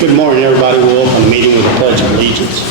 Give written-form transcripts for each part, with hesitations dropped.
Good morning, everybody. We'll open the meeting with a pledge of allegiance.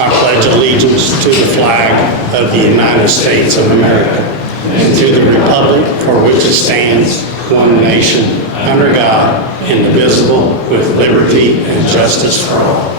I pledge allegiance to the flag of the United States of America and to the republic for which it stands, one nation, under God, indivisible, with liberty and justice for all.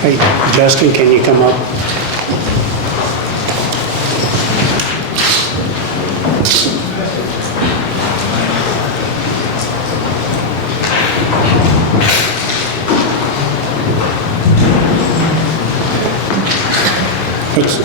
Hey, Justin, can you come up?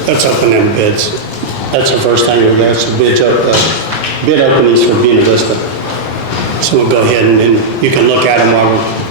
Let's open them bids. That's the first thing we'll do. That's the bid openings for Buena Vista. So we'll go ahead and then you can look at them while we're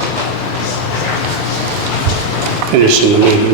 finishing the meeting.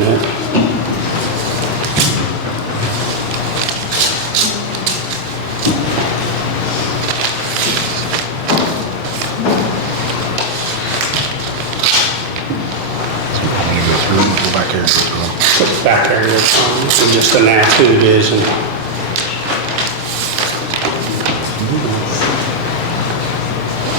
Back area, so just announce who it is. And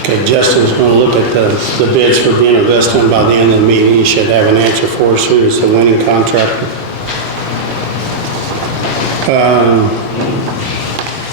okay, Justin's going to look at the bids for Buena Vista, and by the end of the meeting, you should have an answer for us who is the winning contractor.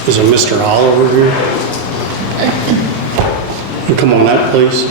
Is there Mr. Oliver here? You come on up, please.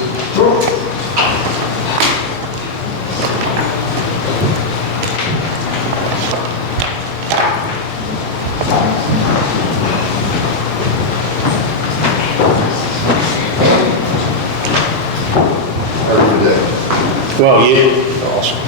Well, you. Awesome.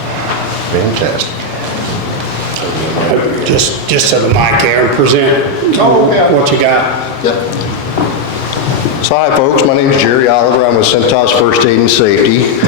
Fantastic. Just to the mic here and present what you got. Yep. So hi folks, my name is Jerry Oliver. I'm with Cintas First Aid and Safety.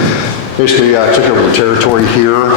Basically, I took over the territory here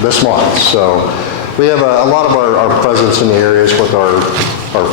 this month. So we have a lot of our presence in the areas with our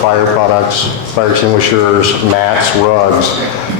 fire products, fire extinguishers, mats, rugs.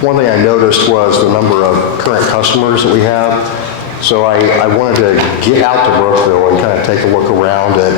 One thing I noticed was the number of current customers that we have. So I wanted to get out to Brookville and kind of take a look around at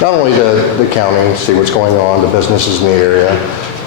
not only the county, see what's going on, the businesses in the area,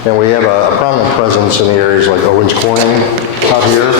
and we have a prominent presence in the areas like Owens Corning out here,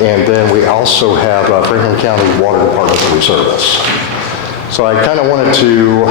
and then we also have Franklin County Water Department that we service. So I kind of wanted to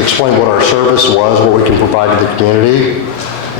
explain what our service was, what we can provide to the community,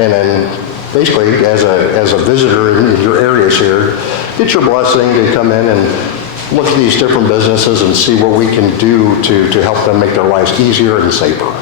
and then basically as a visitor in your areas here, get your blessing to come in and look at these different businesses and see what we can do to help them make their lives easier and safer.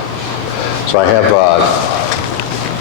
So I have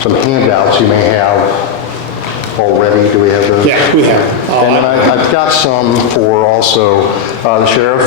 some handouts you may have already. Do we have those? Yeah, we have. And then I've got some for also the sheriff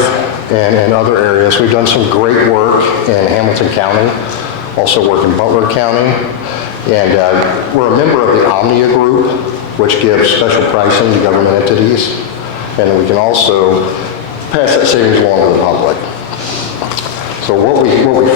and other areas. We've done some great work in Hamilton County, also work in Butler County. And we're a member of the Omnia Group, which gives special pricing to government entities. And we can also pass that savings along to the public. So what we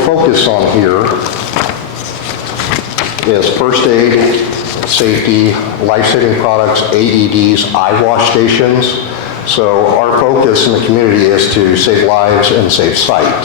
focus on here is first aid, safety, life-saving products, AEDs, eye wash stations. So our focus in the community is to save lives and save sight.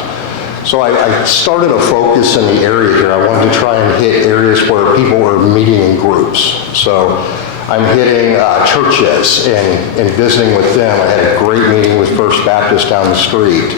So I started a focus in the area here. I wanted to try and hit areas where people were meeting in groups. So I'm hitting churches and visiting with them. I had a great meeting with First Baptist down the street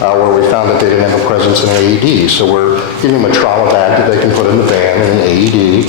where we found that they didn't have a presence in AED. So we're giving them a trauma bag that they can put in the van and an AED.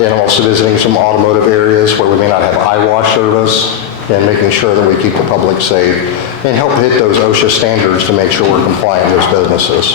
And I'm also visiting some automotive areas where we may not have eye wash service and making sure that we keep the public safe and help hit those OSHA standards to make sure we're compliant with those businesses.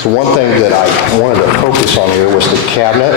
So one thing that I wanted to focus on here was the cabinet.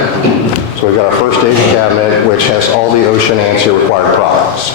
So we've got our first aid cabinet, which has all the OSHA and ANSI required products.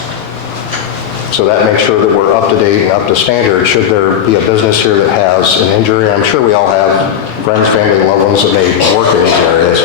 So that makes sure that we're up to date and up to standard should there be a business here that has an injury. I'm sure we all have friends, family, loved ones that may work in these areas.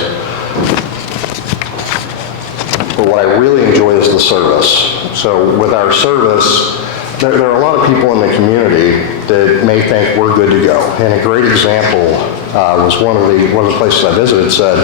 But but what I really enjoy is the service. So with our service, there are a lot of people in the community that may think we're good to go. And a great example was one of the places I visited said,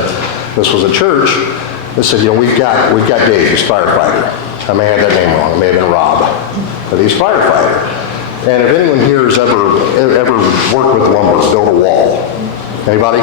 this was a church, that said, we've got Dave, he's firefighter. I may have that name wrong, it may have been Rob, but he's firefighter. And if anyone here has ever worked with lumber, built a wall, anybody?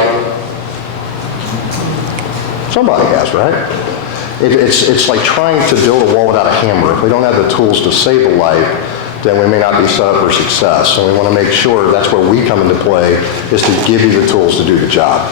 Somebody has, right? It's like trying to build a wall without a hammer. If we don't have the tools to save a life, then we may not be set up for success. And we want to make sure that's where we come into play, is to give you the tools to do the job.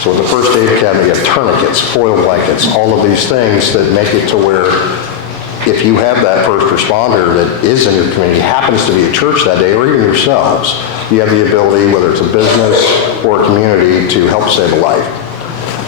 So with the first aid cabinet, you have tourniquets, foil blankets, all of these things that make it to where if you have that first responder that is in your community, happens to be a church that day, or even yourselves, you have the ability, whether it's a business or a community, to help save a life,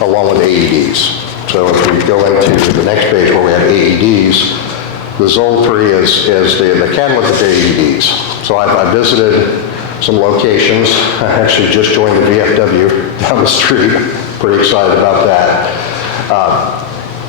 along with AEDs. So if we go into the next page where we have AEDs, the Zoll 3 is the catalyst of AEDs. So I visited some locations. I actually just joined the VFW down the street. Pretty excited about that.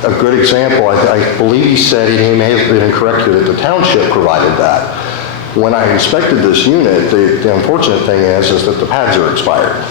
A good example, I believe he said, he may have been incorrect, that the township provided that. When I inspected this unit, the unfortunate thing is that the pads are expired.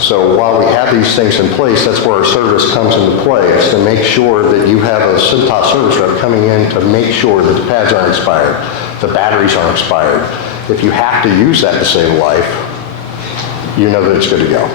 So while we have these things in place, that's where our service comes into play. It's to make sure that you have a Cintas service rep coming in to make sure that the pads aren't expired, the batteries aren't expired. If you have to use that to save a life, you know that it's good to go.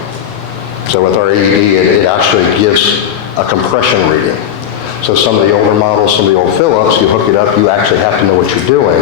So with our AED, it actually gives a compression reading. So some of the older models, some of the old Phillips, you hook it up, you actually have to know what you're doing.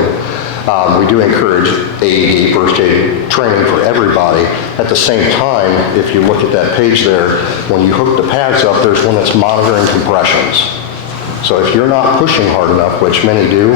We do encourage AED, first aid training for everybody. At the same time, if you look at that page there, when you hook the pads up, there's one that's monitoring compressions. So if you're not pushing hard enough, which many do,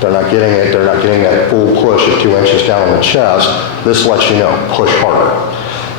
they're not getting it, they're not getting that full push of 2 inches down on the chest, this lets you know, push harder.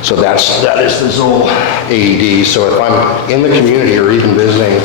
So that is the Zoll AED. So if I'm in the community or even visiting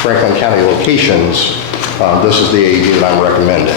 Franklin County locations, this is the AED that I'm recommending.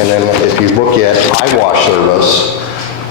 And then if you look at eyewash service,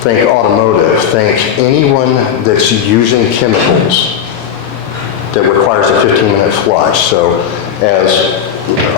think automotive, think anyone that's using chemicals that requires a 15-minute flush. So as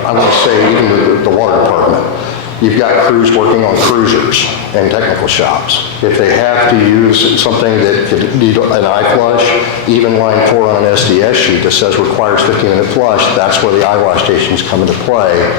I want to say, even the water department, you've got crews working on cruisers and technical shops. If they have to use something that could need an eye flush, even line 4 on an SDS sheet that says requires 15-minute flush, that's where the eyewash stations come into play.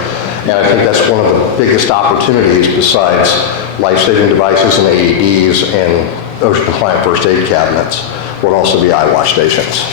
And I think that's one of the biggest opportunities besides life-saving devices and AEDs and OSHA-compliant first aid cabinets would also be eyewash stations.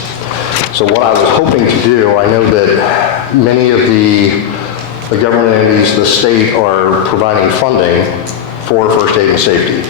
So what I was hoping to do, I know that many of the government entities, the state, are providing funding for first aid and safety.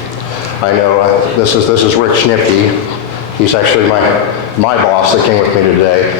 I know this is Rick Schnipke. He's actually my boss that came with me today.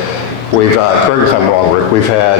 We've, correct me if I'm wrong, Rick, we've had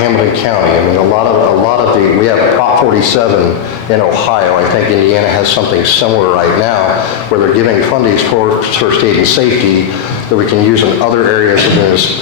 Hamilton County. I mean, a lot of we have Prop 47 in Ohio. I think Indiana has something similar right now where they're giving funding for first aid and safety that we can use in other areas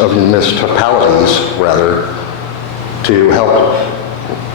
of municipalities, rather, to help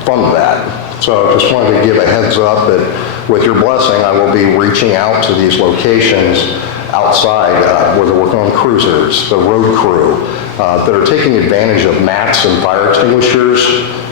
fund that. So I just wanted to give a heads up that with your blessing, I will be reaching out to these locations outside where they're working on cruisers, the road crew, that are taking advantage of mats and fire extinguishers,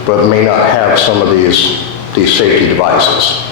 but may not have some of these safety devices.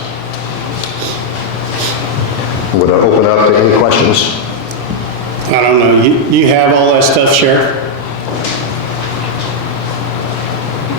Would I open up to any questions? I don't know, you have all that stuff, Sheriff?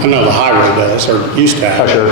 I know the highway does, or used to have. Sure.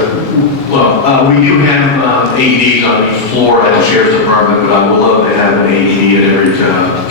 Well, we do have AEDs on each floor at the Sheriff's Department, but I would love to have an AED at every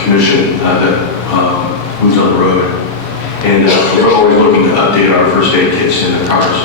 commission that moves on the road. And we're always looking to update our first aid kits in the cars.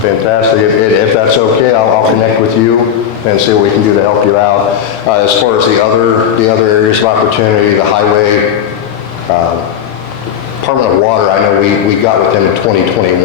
Fantastic. If that's okay, I'll connect with you and see what we can do to help you out. As far as the other areas of opportunity, the highway, Department of Water, I know we got with them in 2021,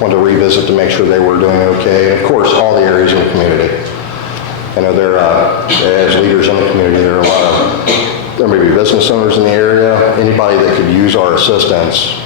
wanted to revisit to make sure they were doing okay. And of course, all the areas in the community. I know there, as leaders in the community, there are a lot of, there may be business owners in the area, anybody that could use our assistance,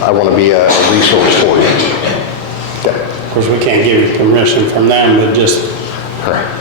I want to be a resource for you. Of course, we can't give you permission from them, but just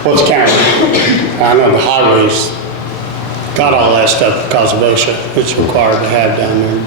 what's county. I know the highways, got all that stuff because of OSHA, which is required to have down there.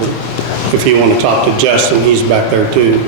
But if you want to talk to Justin, he's back there too.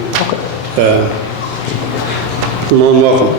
You're more than welcome.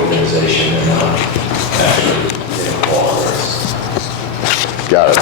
Organization and Got it.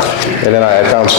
And then I found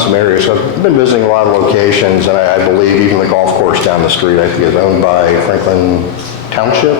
some areas. So I've been visiting a lot of locations, and I believe even the golf course down the street, I think is owned by Franklin Township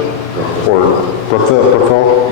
or Brookville.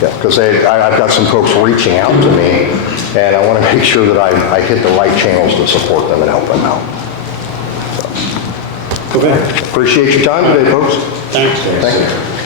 Yeah, because I've got some folks reaching out to me, and I want to make sure that I hit the right channels to support them and help them out. Okay. Appreciate your time today, folks. Thanks. Thank you.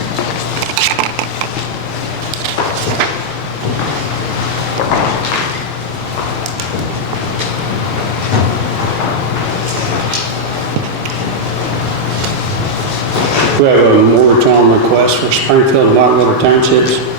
We have a moratorium request for Springfield and Whitewater Townships.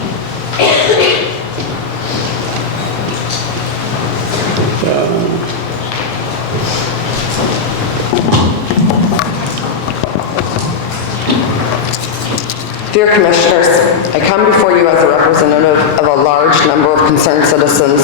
Dear Commissioners, I come before you as a representative of a large number of concerned citizens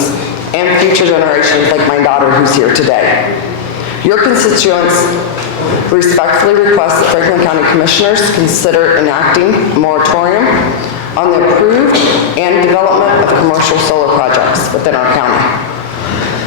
and future generations like my daughter who's here today. Your constituents respectfully request that Franklin County Commissioners consider enacting a moratorium on the approved and development of commercial solar projects within our county.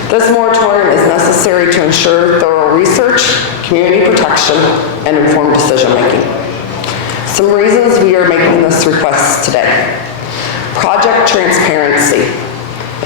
This moratorium is necessary to ensure thorough research, community protection, and informed decision-making. Some reasons we are making this request today. Project transparency.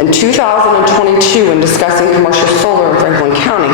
In 2022, when discussing commercial solar in Franklin County,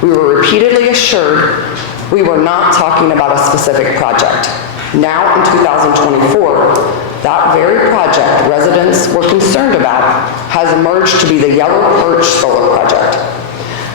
we were repeatedly assured we were not talking about a specific project. Now in 2024, that very project residents were concerned about has emerged to be the Yellow Perch Solar Project.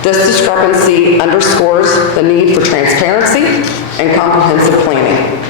This discrepancy underscores the need for transparency and comprehensive planning.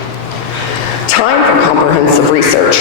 Time for comprehensive research.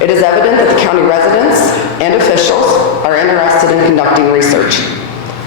It is evident that the county residents and officials are interested in conducting research.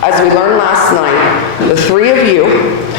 As we learned last night, the three of you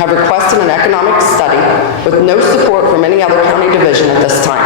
have requested an economic study with no support from any other county division at this time.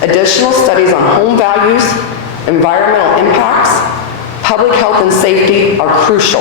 Additional studies on home values, environmental impacts, public health and safety are crucial.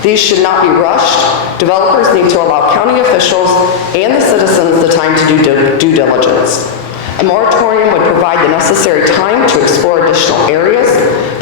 These should not be rushed. Developers need to allow county officials and the citizens the time to do due diligence. A moratorium would provide the necessary time to explore additional areas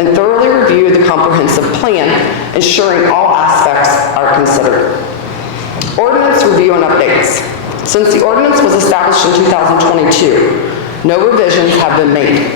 and thoroughly review the comprehensive plan, ensuring all aspects are considered. Ordinance review and updates. Since the ordinance was established in 2022, no revisions have been made.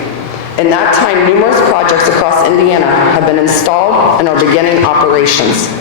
In that time, numerous projects across Indiana have been installed and are beginning operations.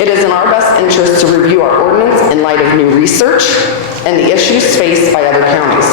It is in our best interest to review our ordinance in light of new research and the issues faced by other counties,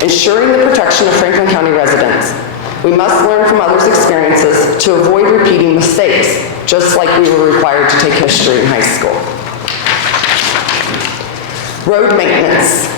ensuring the protection of Franklin County residents. We must learn from others' experiences to avoid repeating mistakes, just like we were required to take history in high school. Road maintenance.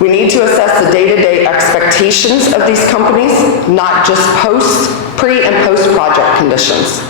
We need to assess the day-to-day expectations of these companies, not just pre- and post-project conditions.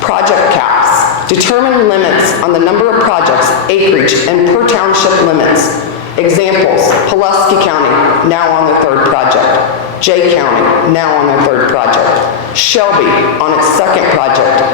Project caps. Determine limits on the number of projects, acreage, and per township limits. Examples: Pulaski County, now on their third project. Jay County, now on their third project. Shelby, on its second project,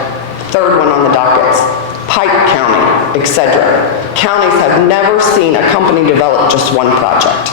third one on the dockets. Pike County, etc. Counties have never seen a company develop just one project.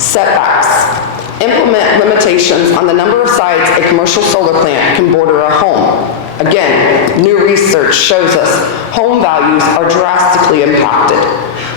Setbacks. Implement limitations on the number of sites a commercial solar plant can border a home. Again, new research shows us home values are drastically impacted.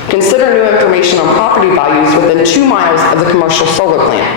Consider new information on property values within 2 miles of the commercial solar plant.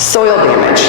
Soil damage.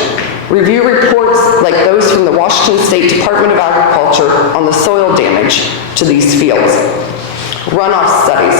Review reports like those from the Washington State Department of Agriculture on the soil damage to these fields. Runoff studies.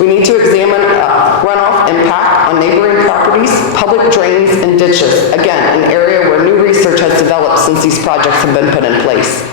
We need to examine runoff impact on neighboring properties, public drains, and ditches. Again, an area where new research has developed since these projects have been put in place.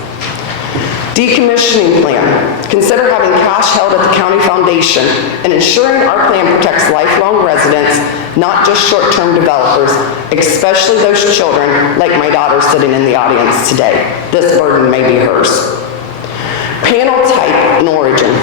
Decommissioning plan. Consider having cash held at the county foundation and ensuring our plan protects lifelong residents, not just short-term developers, especially those children like my daughter sitting in the audience today. This burden may be hers. Panel type and origin.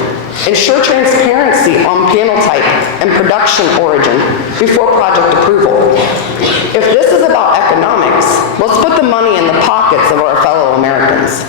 Ensure transparency on panel type and production origin before project approval. If this is about economics, let's put the money in the pockets of our fellow Americans.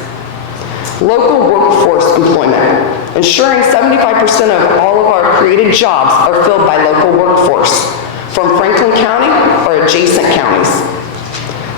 Local workforce employment. Ensuring 75% of all of our created jobs are filled by local workforce from Franklin County or adjacent counties.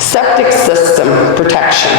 Septic system protection.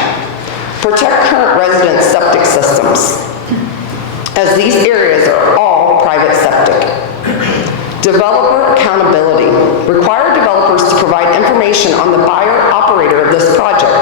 Protect current resident septic systems, as these areas are all private septic. Developer accountability. Require developers to provide information on the buyer-operator of this project.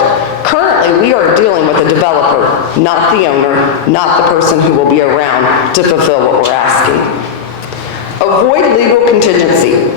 Currently, we are dealing with a developer, not the owner, not the person who will be around to fulfill what we're asking. Avoid legal contingency.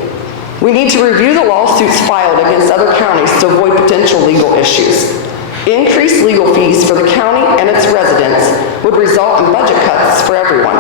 We need to review the lawsuits filed against other counties to avoid potential legal issues. Increased legal fees for the county and its residents would result in budget cuts for everyone,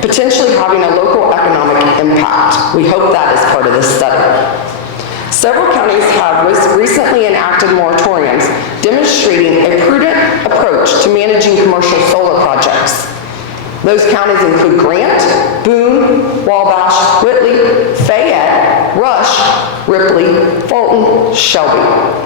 potentially having a local economic impact. We hope that is part of this study. Several counties have recently enacted moratoriums demonstrating a prudent approach to managing commercial solar projects. Those counties include Grant, Boone, Wabash, Whitley, Fayette, Rush, Ripley, Fulton, Shelby.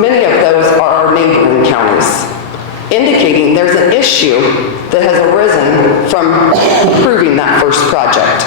Many of those are our neighboring counties, indicating there's an issue that has arisen from approving that first project.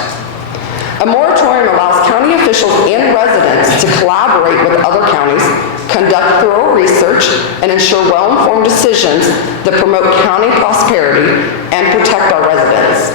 A moratorium allows county officials and residents to collaborate with other counties, conduct thorough research, and ensure well-informed decisions that promote county prosperity and protect our residents.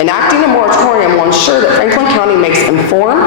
Enacting a moratorium will ensure that Franklin County makes informed,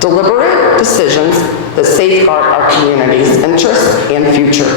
deliberate decisions that safeguard our community's interests and future.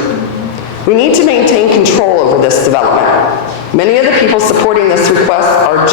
We need to maintain control over this development. Many of the people supporting this request are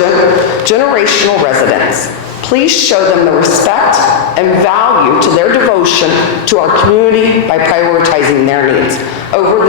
generational residents. Please show them the respect and value to their devotion to our community by prioritizing their needs over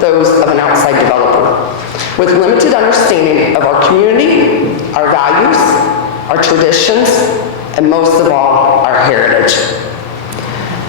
those of an outside developer. With limited understanding of our community, our values, our traditions, and most of all, our heritage.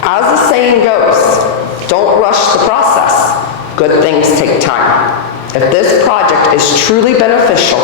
As the saying goes, don't rush the process. Good things take time. If this project is truly beneficial,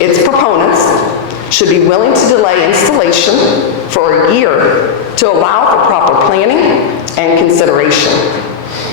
its proponents should be willing to delay installation for a year to allow for proper planning and consideration.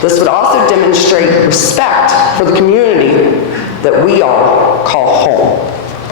This would also demonstrate respect for the community that we all call home.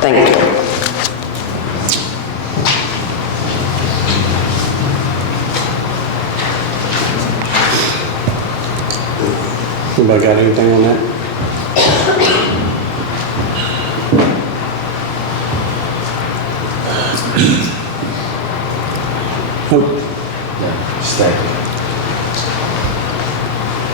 Thank you. Anybody got anything on that?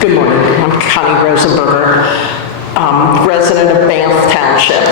Good morning. I'm Connie Rosenberger, resident of Banff Township.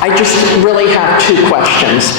I just really have two questions.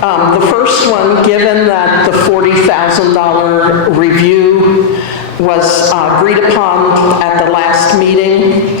The first one, given that the $40,000 review was agreed upon at the last meeting,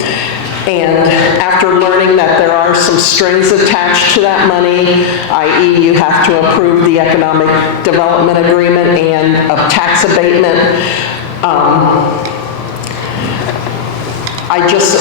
and after learning that there are some strings attached to that money, i.e. you have to approve the economic development agreement and a tax abatement,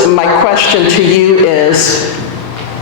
my question to you is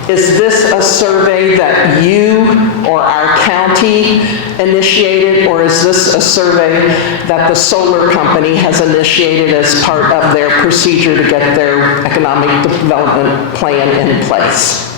this a survey that you or our county initiated, or is this a survey that the solar company has initiated as part of their procedure to get their economic development plan in place?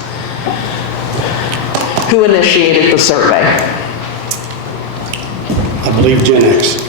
Who initiated the survey? I believe Gen X.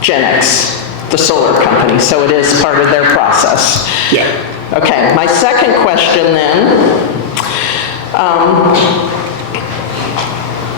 Gen X, the solar company, so it is part of their process. Yeah. Okay, my second question then,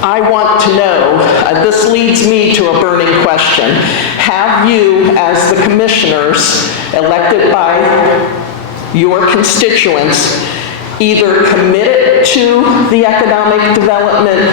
I want to know, this leads me to a burning question. Have you, as the commissioners elected by your constituents, either committed to the economic development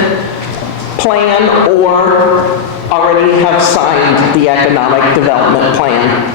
plan or already have signed the economic development plan?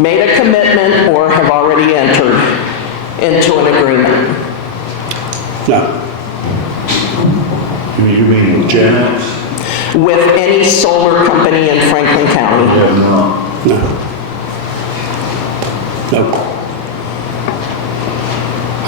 Made a commitment or have already entered into an agreement? No. You mean Gen X? With any solar company in Franklin County? Yeah, no. No.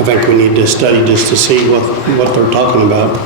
I think we need to study just to see what they're talking about.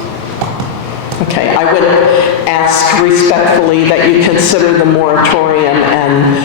Okay, I would ask respectfully that you consider the moratorium and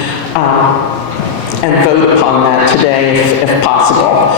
vote upon that today if possible.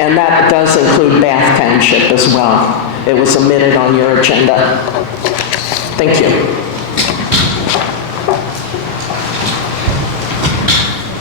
And that does include Bath Township as well. It was omitted on your agenda. Thank you.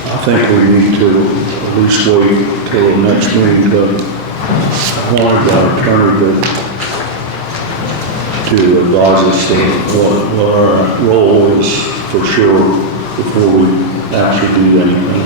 I think we need to at least wait till the next meeting, but I wanted our attorney to advise us what our role is for sure before we actually do anything.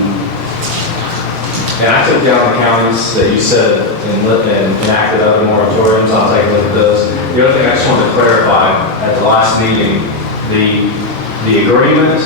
And I took down the counties that you said and enacted other moratoriums. I'll take a look at those. The other thing I just wanted to clarify, at the last meeting, the agreement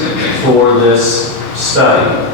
for this study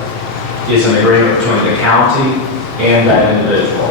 is an agreement between the county and that individual.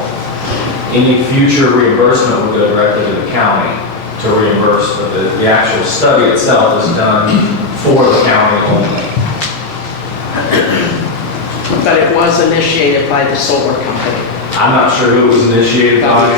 Any future reimbursement will go directly to the county to reimburse, but the actual study itself is done for the county only. But it was initiated by the solar company. I'm not sure who it was initiated by.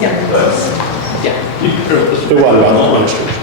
Yeah. But Yeah. It wasn't by the ministers.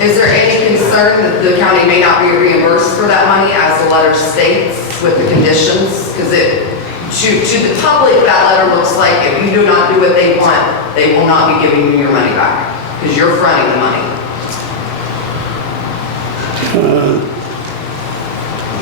Is there any concern that the county may not be reimbursed for that money as the letter states with the conditions? Because to the public, that letter looks like if you do not do what they want, they will not be giving you your money back because you're fronting the money.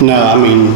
No, I mean,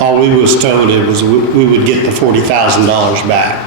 all we was told it was we would get the $40,000 back.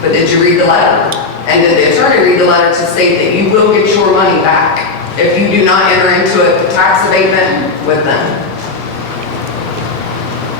But did you read the letter? And did the attorney read the letter to state that you will get your money back if you do not enter into a tax abatement with them?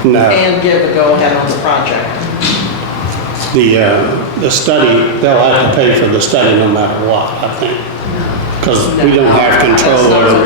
No, And give a go-ahead on the project. the study, they'll have to pay for the study no matter what, I think. Because we don't have control over,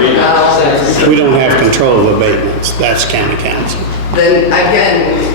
we don't have control of abatements. That's county council. Then again,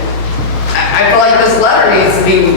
I feel like this letter needs to be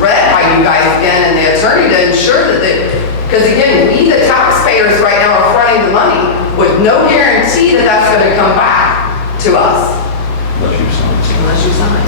read by you guys again and the attorney to ensure that, because again, we the taxpayers right now are fronting the money with no guarantee that that's going to come back to us. Unless you sign.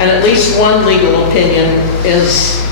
And at least one legal opinion is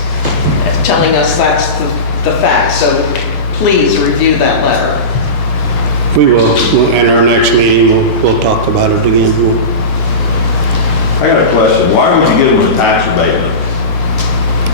telling us that's the fact, so please review that letter. We will, in our next meeting, we'll talk about it again. I got a question. Why would you give them a tax abatement?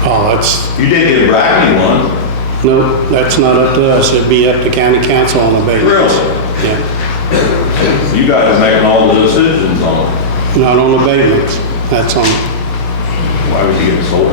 Oh, that's, You did get a bragging one. no, that's not up to us. It'd be up to county council on abatements. Really? Yeah, You guys are making all the decisions on it. not on abatements. That's on, Why would you give it sold?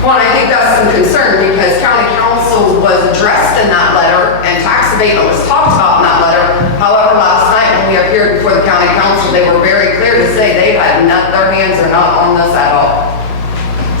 Well, I think that's some concern because county council was addressed in that letter and tax abatement was talked about in that letter. However, last night when we appeared before the county council, they were very clear to say they had not, their hands are not on this at all.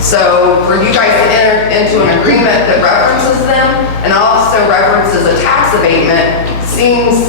So for you guys to enter into an agreement that references them and also references a tax abatement seems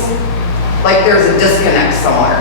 like there's a disconnect somewhere.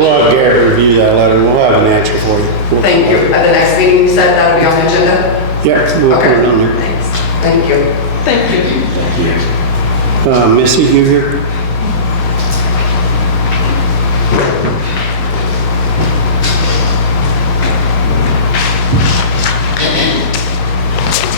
we'll have Gary review that letter. We'll have an answer for you. Thank you. At the next meeting, you said that'll be on the agenda? Yeah, we'll put it on there. Thanks. Thank you. Thank you. Missy, you here?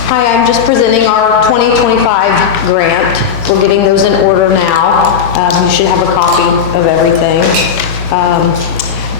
Hi, I'm just presenting our 2025 grant. We're getting those in order now. You should have a copy of everything.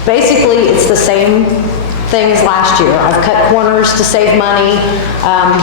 Basically, it's the same thing as last year. I've cut corners to save money,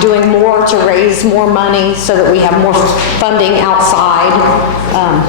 doing more to raise more money so that we have more funding outside,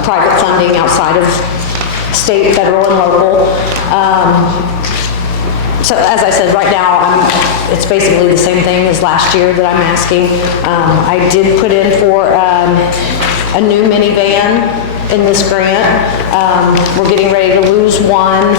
private funding outside of state, federal, and local. So as I said, right now, it's basically the same thing as last year that I'm asking. I did put in for a new minivan in this grant. We're getting ready to lose one,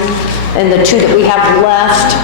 and the two that we have left,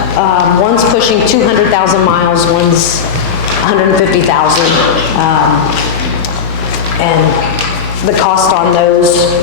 one's pushing 200,000 miles, one's 150,000. And the cost on those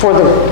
for the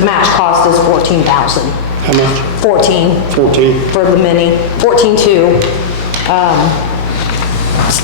match cost is 14,000. How much? 14 14? for the mini, 14.2.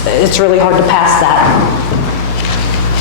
It's really hard to pass that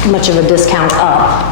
much of a discount up.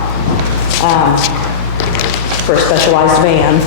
for a specialized van.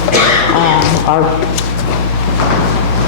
Our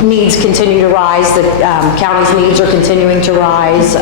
needs continue to rise, the county's needs are continuing to rise.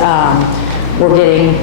We're getting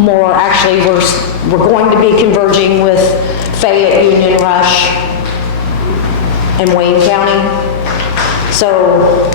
more, actually, we're going to be converging with Fayette, Union, Rush, and Wayne County. So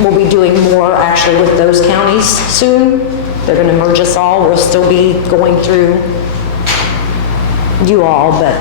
we'll be doing more actually with those counties soon. They're going to merge us all. We'll still be going through you all, but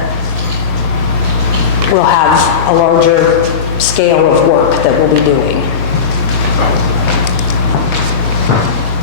we'll have a larger scale of work that we'll be doing.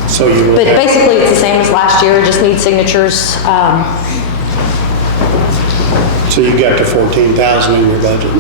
So you will But have, basically, it's the same as last year, just need signatures. so you got the 14,000 in your budget?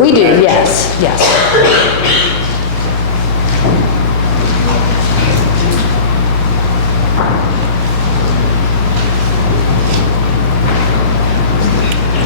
We do, yes, yes.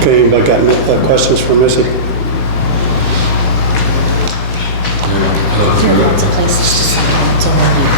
Okay, anybody got questions for Missy? There are lots of places to sign it's already.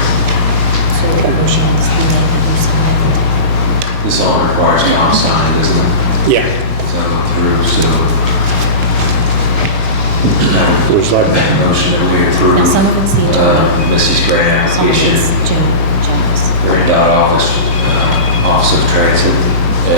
So the motion has been made to do something. This all requires comp signed, doesn't it? Yeah. So through, so. There's like Make a motion that we approve. Now, some of it's the attorney. Mrs. Grant Some of application, it's Jones. for dot office, Office of Transit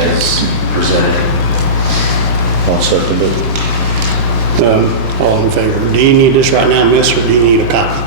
as presented. I'll second it. All in favor? Do you need this right now, miss, or do you need a copy?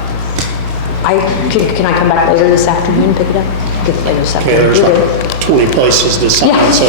Can I come back later this afternoon and pick it up? Get it later this Okay, afternoon. there's You're good. like 20 places to sign, Yeah, so.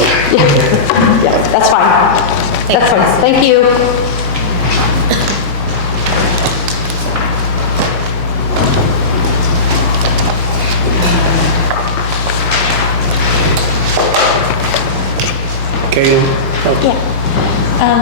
yeah, that's fine. That's fine, thank you. Caitlin? Yeah.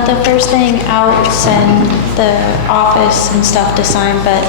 The first thing, I'll send the office and stuff to sign, but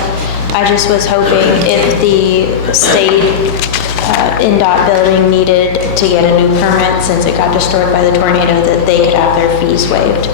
I just was hoping if the state NDOT building needed to get a new permit since it got destroyed by the tornado, that they could have their fees waived.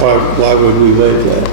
Why would we waive that?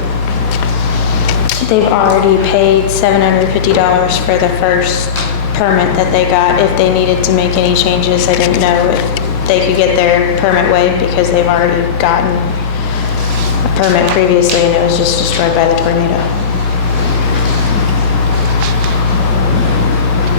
They've already paid $750 for the first permit that they got. If they needed to make any changes, I didn't know if they could get their permit waived because they've already gotten a permit previously and it was just destroyed by the tornado.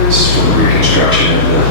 It's for the reconstruction of the.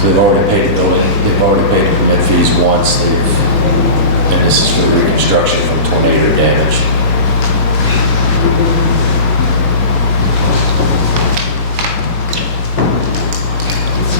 So they've already paid the building, they've already paid the permit fees once, and this is for the reconstruction from tornado damage.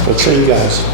What say you guys?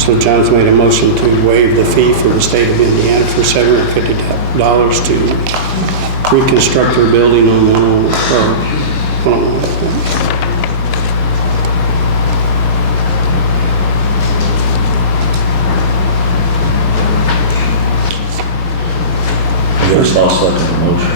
So John's made a motion to waive the fee for the state of Indiana for $750 to reconstruct their building on 101. Yes, I'll second the motion.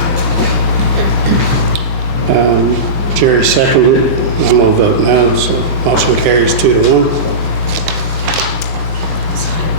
Jerry seconded it. I'm gonna vote no, so motion carries 2-1.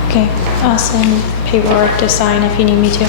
Okay, I'll send paperwork to sign if you need me to.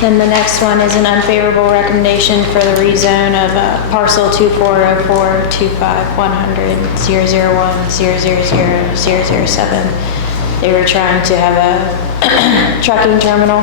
Then the next one is an unfavorable recommendation for the rezone of parcel 2404-25100-001-000-007. They were trying to have a trucking terminal.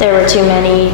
There were too many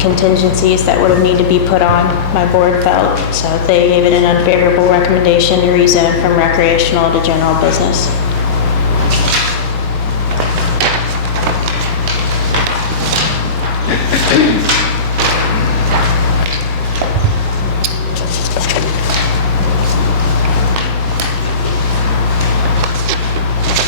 contingencies that would have needed to be put on, my board felt, so they gave it an unfavorable recommendation to rezone from recreational to general business.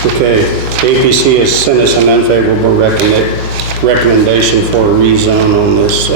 Okay, APC has sent us an unfavorable recommendation for a rezone on this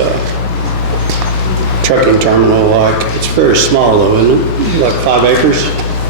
trucking terminal. Like, it's very small though, isn't it? Like 5 acres?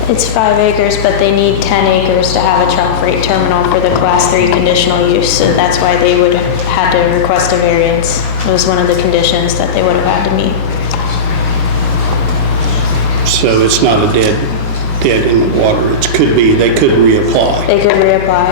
It's 5 acres, but they need 10 acres to have a truck freight terminal for the Class 3 conditional use, so that's why they would have had to request a variance. It was one of the conditions that they would have had to meet. So it's not a dead in the water. It could be, they could reapply. They could reapply.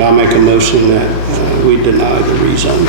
I'll make a motion that we deny the rezone.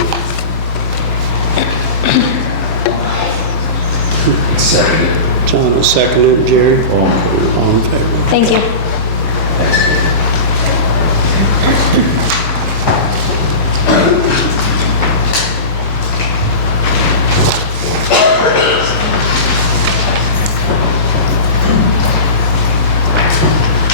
Second. John will second it. Jerry? All in favor? Thank you.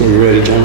Are you ready, John?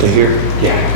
To hear? Yeah.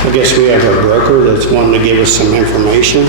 I guess we have a broker that's wanting to give us some information.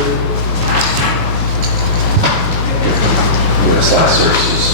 USI Services.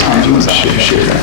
Tom, do you want to share that?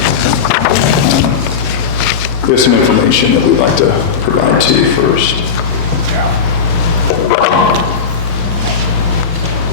We have some information that we'd like to provide to you first.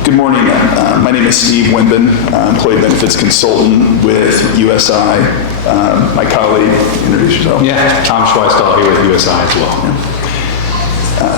Good morning. My name is Steve Wimben, employee benefits consultant with USI. My colleague, introduce yourself. Yeah, Tom Schweistal here with USI as well.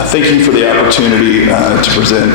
Thank you for the opportunity to present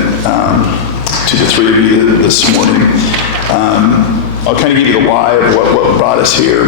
to the three of you this morning. I'll kind of give you the why of what brought us here.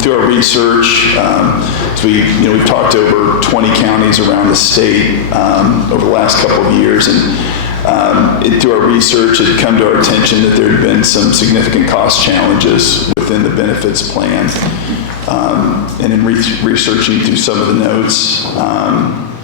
Through our research, so we've talked to over 20 counties around the state over the last couple of years, and through our research, it had come to our attention that there had been some significant cost challenges within the benefits plan. And in researching through some of the notes,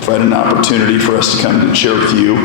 provided an opportunity for us to come and share with you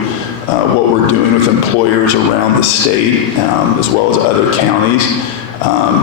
what we're doing with employers around the state, as well as other counties,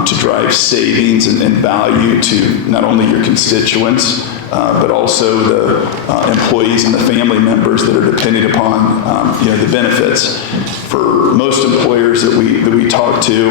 to drive savings and value to not only your constituents, but also the employees and the family members that are depending upon the benefits. For most employers that we talk to,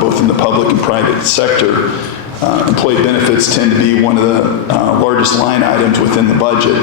both in the public and private sector, employee benefits tend to be one of the largest line items within the budget.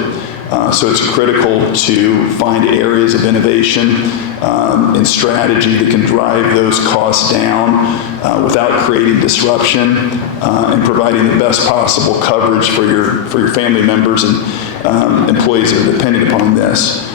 So it's critical to find areas of innovation and strategy that can drive those costs down without creating disruption and providing the best possible coverage for your family members and employees that are dependent upon this.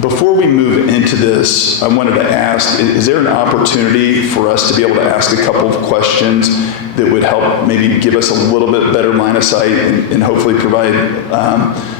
Before we move into this, I wanted to ask, is there an opportunity for us to be able to ask a couple of questions that would help maybe give us a little bit better line of sight and hopefully provide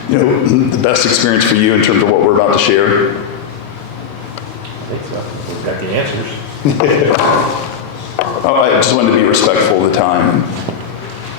the best experience for you in terms of what we're about to share? I think so. We've got the answers. I just wanted to be respectful of the time.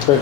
Great.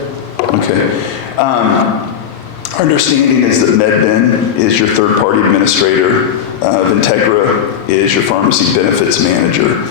Okay. Our understanding is that MedBen is your third-party administrator. Vintegra is your pharmacy benefits manager.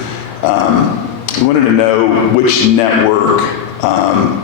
We wanted to know which network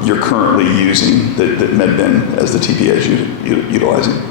you're currently using that MedBen as the TPA is utilizing.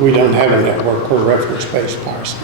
We don't have a network. We're reference-based policy.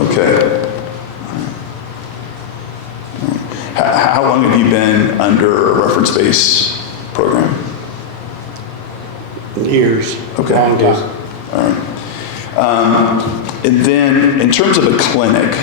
Okay. How long have you been under a reference-based program? Years. Okay. Long time. All right. And then in terms of a clinic,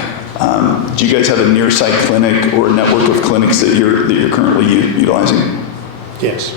do you guys have a near site clinic or a network of clinics that you're currently utilizing? Yes.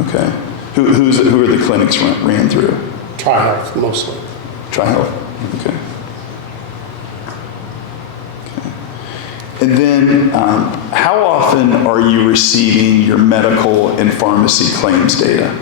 Okay. Who are the clinics ran through? Tri-Health mostly. Tri-Health. Okay. And then, how often are you receiving your medical and pharmacy claims data?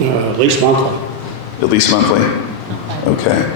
At least monthly. At least monthly? Okay.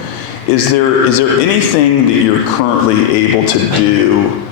Is there anything that you're currently able to do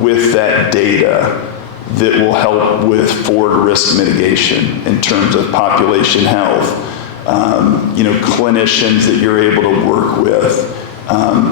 with that data that will help with forward risk mitigation in terms of population health, clinicians that you're able to work with,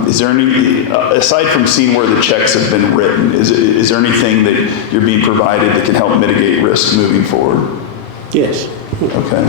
Is there any, aside from seeing where the checks have been written, is there anything that you're being provided that can help mitigate risk moving forward? Yes. Okay.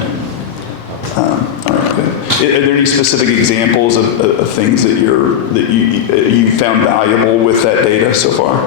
All right, good. Are there any specific examples of things that you found valuable with that data so far?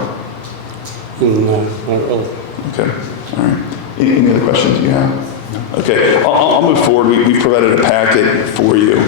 No, not really. Okay, all right. Any other questions you have? Okay, I'll move forward. We've provided a packet for you.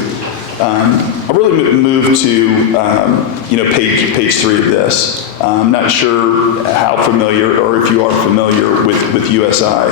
I'll really move to, page 3 of this. I'm not sure how familiar, or if you are familiar with USI,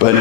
but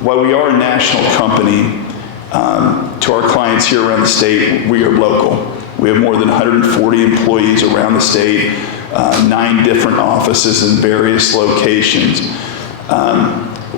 while we are a national company, to our clients here around the state, we are local. We have more than 140 employees around the state, 9 different offices in various locations.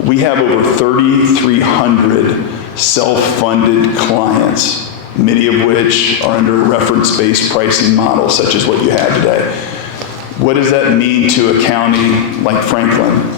We have over 3,300 self-funded clients, many of which are under a reference-based pricing model, such as what you have today. What does that mean to a county like Franklin?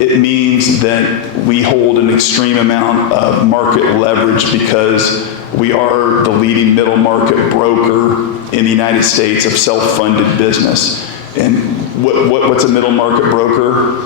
It means that we hold an extreme amount of market leverage because we are the leading middle market broker in the United States of self-funded business. And what's a middle market broker?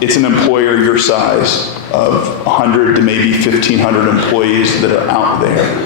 It's an employer your size of 100 to maybe 1,500 employees that are out there.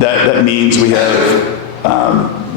That means we have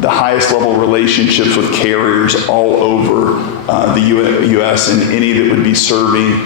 the highest level relationships with carriers all over the U.S. and any that would be serving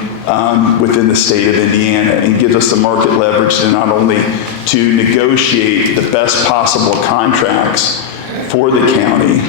within the state of Indiana, and gives us the market leverage to not only to negotiate the best possible contracts for the county,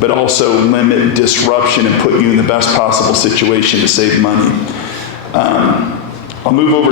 but also limit disruption and put you in the best possible situation to save money. I'll move over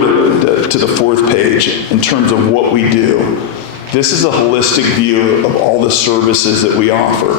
to the 4th page in terms of what we do. This is a holistic view of all the services that we offer,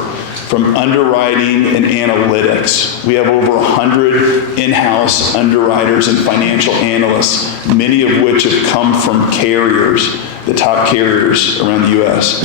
from underwriting and analytics. We have over 100 in-house underwriters and financial analysts, many of which have come from carriers, the top carriers around the U.S.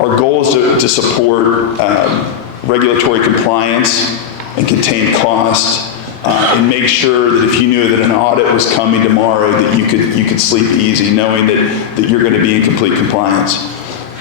Our goal is to support regulatory compliance and contain costs, and make sure that if you knew that an audit was coming tomorrow, that you could sleep easy knowing that you're going to be in complete compliance.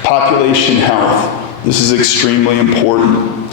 Population health. This is extremely important.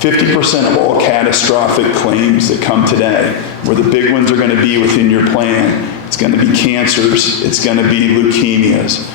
50% of all catastrophic claims that come today, where the big ones are going to be within your plan, it's going to be cancers, it's going to be leukemias,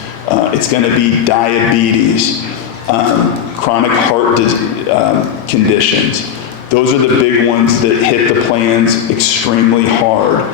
it's going to be diabetes, chronic heart conditions. Those are the big ones that hit the plans extremely hard.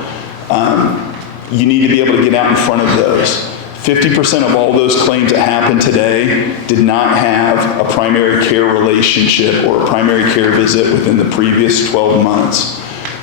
You need to be able to get out in front of those. 50% of all those claims that happen today did not have a primary care relationship or a primary care visit within the previous 12 months.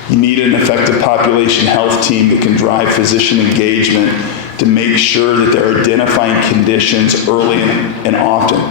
You need an effective population health team that can drive physician engagement to make sure that they're identifying conditions early and often.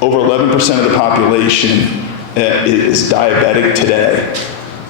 Over 11% of the population is diabetic today.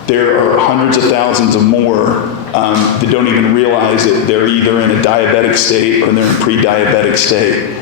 There are hundreds of thousands of more that don't even realize that they're either in a diabetic state or they're in a pre-diabetic state.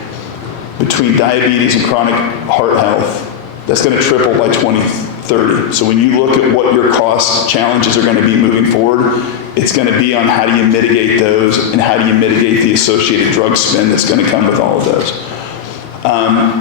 Between diabetes and chronic heart health, that's going to triple by 2030. So when you look at what your cost challenges are going to be moving forward, it's going to be on how do you mitigate those and how do you mitigate the associated drug spend that's going to come with all of those.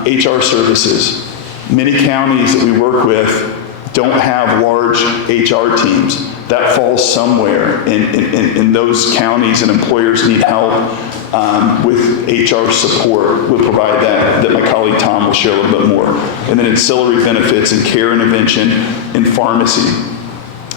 HR services. Many counties that we work with don't have large HR teams. That falls somewhere, and those counties and employers need help with HR support. We'll provide that my colleague Tom will share a little bit more. And then ancillary benefits and care intervention in pharmacy.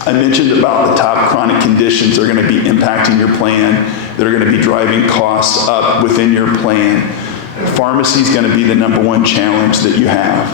I mentioned about the top chronic conditions that are going to be impacting your plan, that are going to be driving costs up within your plan. Pharmacy is going to be the #1 challenge that you have.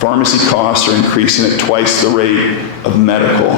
Pharmacy costs are increasing at twice the rate of medical.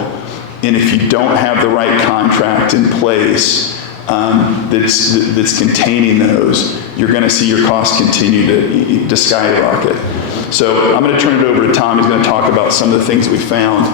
And if you don't have the right contract in place that's containing those, you're going to see your costs continue to skyrocket. So I'm going to turn it over to Tom. He's going to talk about some of the things we found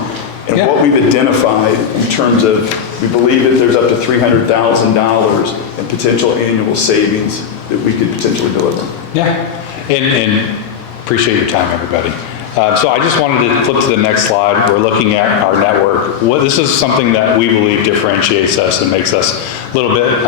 and what we've identified in terms of, we believe that there's up to $300,000 in potential annual savings that we could potentially deliver. Yeah, and appreciate your time, everybody. So I just wanted to flip to the next slide. We're looking at our network. This is something that we believe differentiates us and makes us a little bit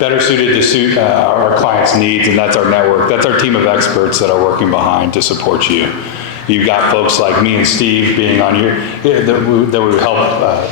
better suited to suit our clients' needs, and that's our network. That's our team of experts that are working behind to support you. You've got folks like me and Steve being on here that would help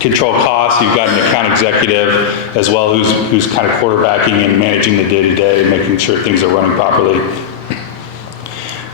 control costs. You've got an account executive as well who's kind of quarterbacking and managing the day-to-day, making sure things are running properly.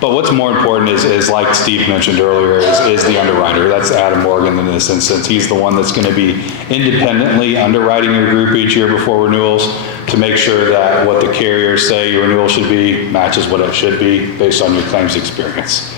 But what's more important is like Steve mentioned earlier, is the underwriter. That's Adam Morgan in this instance. He's the one that's going to be independently underwriting your group each year before renewals to make sure that what the carriers say your renewal should be matches what it should be based on your claims experience.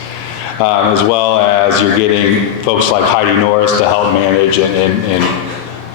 As well as you're getting folks like Heidi Norris to help manage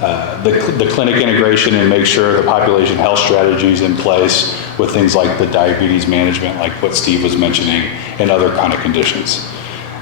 the clinic integration and make sure the population health strategy is in place with things like the diabetes management, like what Steve was mentioning, and other chronic conditions.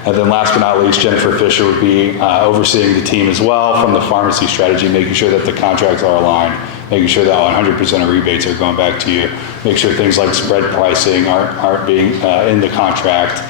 And then last but not least, Jennifer Fisher would be overseeing the team as well from the pharmacy strategy, making sure that the contracts are aligned, making sure that 100% of rebates are going back to you, make sure things like spread pricing aren't being in the contract,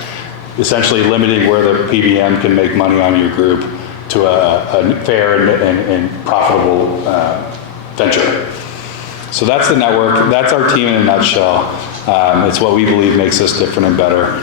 essentially limiting where the PBM can make money on your group to a fair and profitable venture. So that's the network. That's our team in a nutshell. It's what we believe makes us different and better.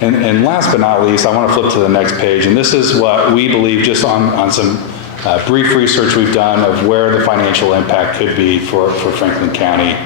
And last but not least, I want to flip to the next page. And this is what we believe, just on some brief research we've done of where the financial impact could be for Franklin County.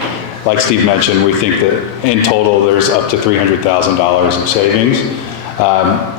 Like Steve mentioned, we think that in total there's up to $300,000 in savings. How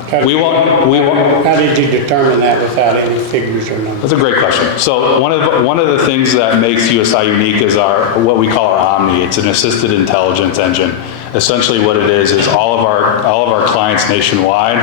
did you determine that without any figures or numbers? That's a great question. So one of the things that makes USI unique is what we call our Omni. It's an assisted intelligence engine. Essentially what it is all of our clients nationwide,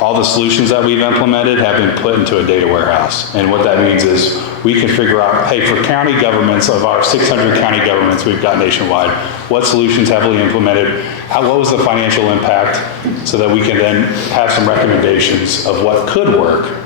all the solutions that we've implemented have been put into a data warehouse. And what that means is we can figure out, hey, for county governments, of our 600 county governments we've got nationwide, what solutions heavily implemented, what was the financial impact, so that we can then have some recommendations of what could work.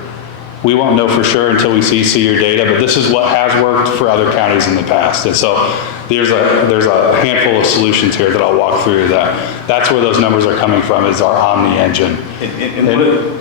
We won't know for sure until we see your data, but this is what has worked for other counties in the past. And so there's a handful of solutions here that I'll walk through that's where those numbers are coming from, is our Omni engine.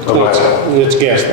Let's guess.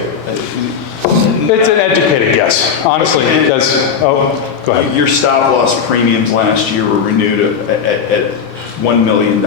It's an educated guess, honestly, because, go ahead. Your stop loss premiums last year were renewed at $1 million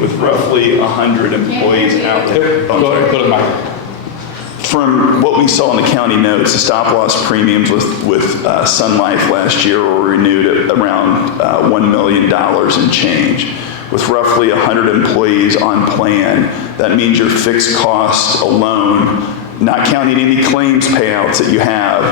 with roughly 100 employees out there. Go to the mic. From what we saw in the county notes, the stop loss premiums with Sun Life last year were renewed at around $1 million and change. With roughly 100 employees on plan, that means your fixed costs alone, not counting any claims payouts that you have,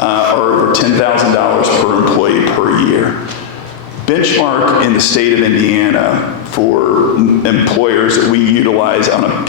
are over $10,000 per employee per year. Benchmark in the state of Indiana for employers that we utilize on a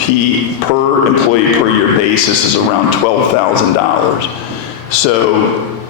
per employee per year basis is around $12,000. So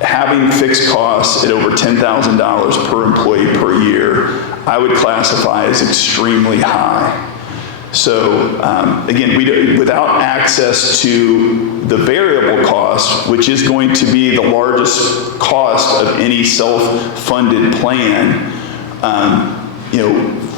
having fixed costs at over $10,000 per employee per year, I would classify as extremely high. So again, without access to the variable cost, which is going to be the largest cost of any self-funded plan,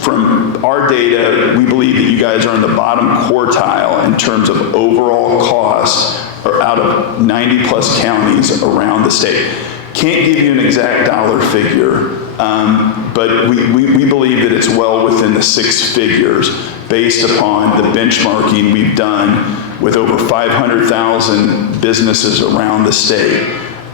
from our data, we believe that you guys are in the bottom quartile in terms of overall costs out of 90 plus counties around the state. Can't give you an exact dollar figure, but we believe that it's well within the 6 figures based upon the benchmarking we've done with over 500,000 businesses around the state.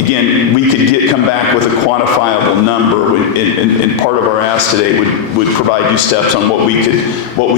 Again, we could come back with a quantifiable number, and part of our ask today would provide you steps on what we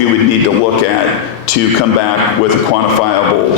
would need to look at to come back with a quantifiable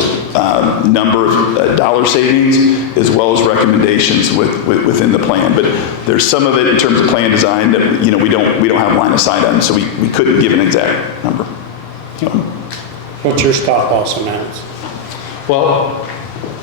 number of dollar savings, as well as recommendations within the plan. But there's some of it in terms of plan design that we don't have line of sight on, so we couldn't give an exact number. What's your stop loss amounts? Well,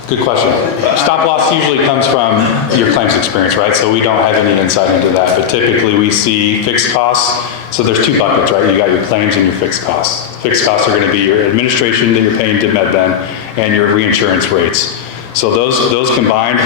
good question. Stop loss usually comes from your claims experience, right? So we don't have any insight into that, but typically we see fixed costs. So there's 2 buckets, right? You got your claims and your fixed costs. Fixed costs are going to be your administration that you're paying to MedBen and your reinsurance rates. So those combined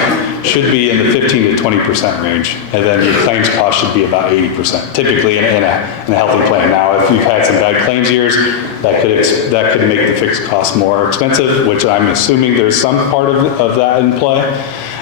should be in the 15 to 20% range, and then your claims cost should be about 80%, typically in a healthy plan. Now, if we've had some bad claims years, that could make the fixed cost more expensive, which I'm assuming there's some part of that in play.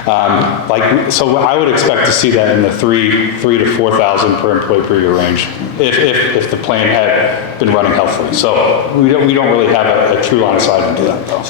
So I would expect to see that in the 3 to 4,000 per employee per year range, if the plan had been running healthfully. So we don't really have a true line of sight into that, though.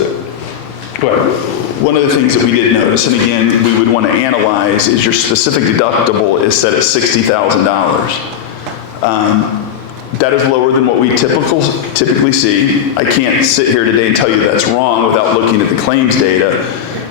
Go ahead. One of the things that we did notice, and again, we would want to analyze, is your specific deductible is set at $60,000. That is lower than what we typically see. I can't sit here today and tell you that's wrong without looking at the claims data,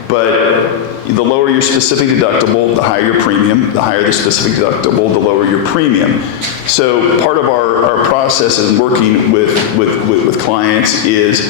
but the lower your specific deductible, the higher your premium. The higher the specific deductible, the lower your premium. So part of our process in working with clients is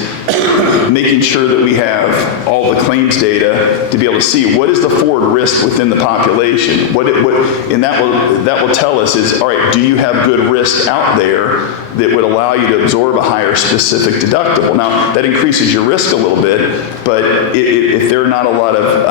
making sure that we have all the claims data to be able to see what is the forward risk within the population. And that will tell us is, all right, do you have good risk out there that would allow you to absorb a higher specific deductible? Now, that increases your risk a little bit, but if there are not a lot of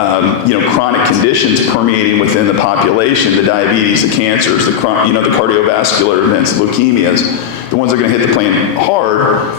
chronic conditions permeating within the population, the diabetes, the cancers, the cardiovascular events, leukemias, the ones that are going to hit the plan hard,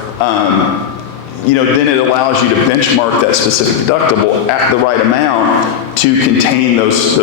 then it allows you to benchmark that specific deductible at the right amount to contain those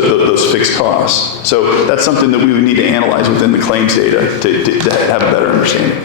fixed costs. So that's something that we would need to analyze within the claims data to have a better understanding.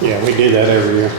Yeah, we do that every year.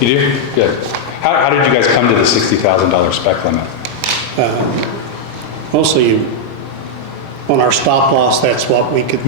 You do? Good. How did you guys come to the $60,000 spec limit? Mostly on our stop loss, that's what we could,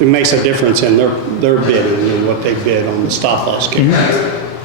it makes a difference in their bidding and what they bid on the stop loss carrier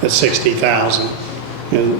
at 60,000. And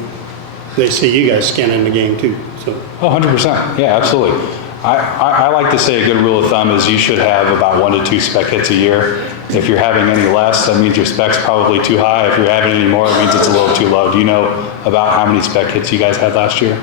they see you guys skinning the game too. So. Oh, 100%. Yeah, absolutely. I like to say a good rule of thumb is you should have about 1 to 2 spec hits a year. If you're having any less, that means your spec's probably too high. If you're having any more, it means it's a little too low. Do you know about how many spec hits you guys had last year?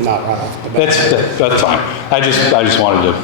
Not right off the bat. That's fine. I just wanted to,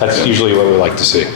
that's usually what we like to see.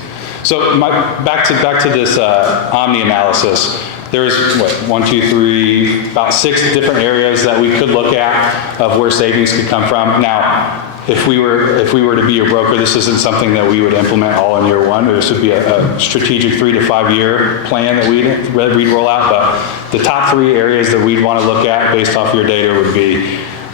So back to this Omni analysis. There's about 6 different areas that we could look at of where savings could come from. Now, if we were to be your broker, this isn't something that we would implement all in year one. This would be a strategic 3 to 5 year plan that we'd roll out. But the top 3 areas that we'd want to look at based off your data would be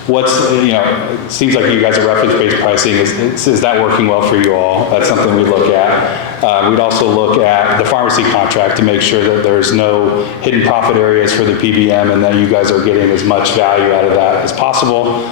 it seems like you guys are reference-based pricing. Is that working well for you all? That's something we look at. We'd also look at the pharmacy contract to make sure that there's no hidden profit areas for the PBM and that you guys are getting as much value out of that as possible.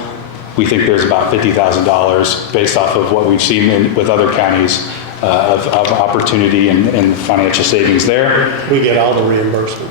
We think there's about $50,000 based off of what we've seen with other counties of opportunity and financial savings there. We get all the reimbursement.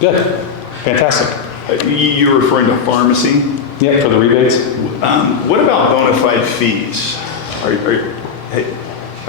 Good. Fantastic. You're referring to pharmacy? Yeah, for the rebates. What about bona fide fees? Are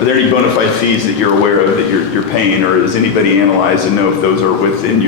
there any bona fide fees that you're aware of that you're paying, or does anybody analyze and know if those are within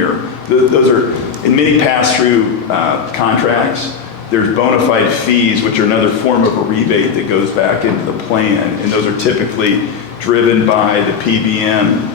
those are, in many pass-through contracts, there's bona fide fees, which are another form of a rebate that goes back into the plan, and those are typically driven by the PBM.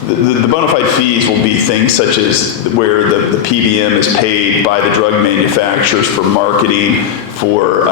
The bona fide fees will be things such as where the PBM is paid by the drug manufacturers for marketing, for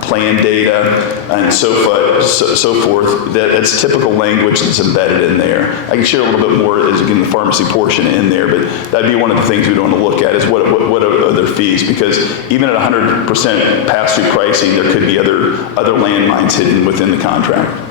plan data, and so forth. That's typical language that's embedded in there. I can share a little bit more as, again, the pharmacy portion in there, but that'd be one of the things we'd want to look at is what are other fees, because even at 100% pass-through pricing, there could be other landmines hidden within the contract.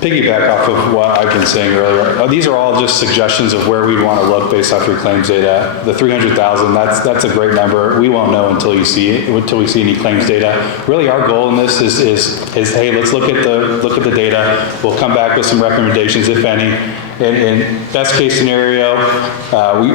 Piggyback off of what I've been saying earlier, these are all just suggestions of where we'd want to look based off your claims data. The 300,000, that's a great number. We won't know until we see any claims data. Really, our goal in this is hey, let's look at the data. We'll come back with some recommendations, if any. In best case scenario,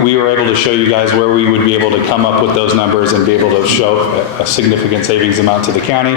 we were able to show you guys where we would be able to come up with those numbers and be able to show a significant savings amount to the county.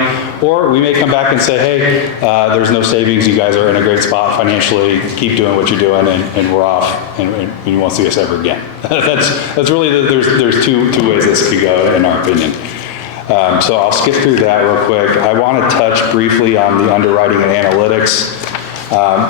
Or we may come back and say, hey, there's no savings. You guys are in a great spot financially. Keep doing what you're doing, and we're off, and you won't see us ever again. That's really there's two ways this could go, in our opinion. So I'll skip through that real quick. I want to touch briefly on the underwriting and analytics.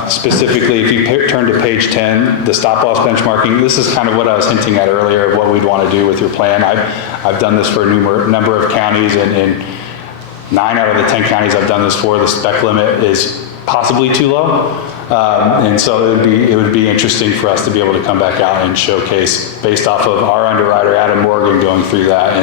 Specifically, if you turn to page 10, the stop loss benchmarking, this is kind of what I was hinting at earlier of what we'd want to do with your plan. I've done this for a number of counties, and 9 out of the 10 counties I've done this for, the spec limit is possibly too low. And so it would be interesting for us to be able to come back out and showcase, based off of our underwriter, Adam Morgan, going through that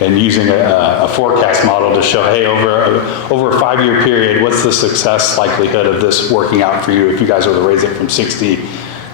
and using a forecast model to show, hey, over a 5-year period, what's the success likelihood of this working out for you if you guys were to raise it from 60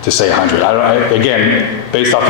to say 100? Again, based off,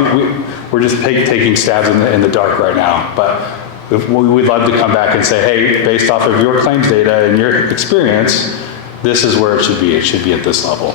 we're just taking stabs in the dark right now, but we would love to come back and say, hey, based off of your claims data and your experience, this is where it should be. It should be at this level.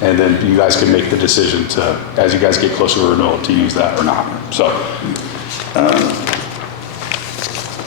And then you guys can make the decision to, as you guys get closer to renewal, to use that or not. So,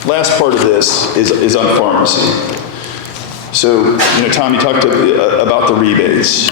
last part of this is on pharmacy. So, Tom, you talked about the rebates.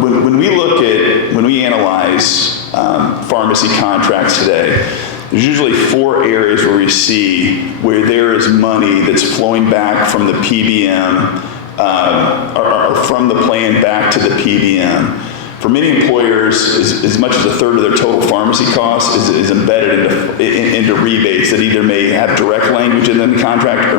When we analyze pharmacy contracts today, there's usually 4 areas where we see where there is money that's flowing back from the PBM or from the plan back to the PBM. For many employers, as much as a third of their total pharmacy cost is embedded into rebates that either may have direct language in the contract or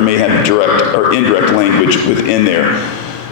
may have direct or indirect language within there.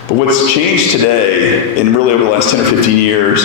But what's changed today, and really over the last 10 or 15 years,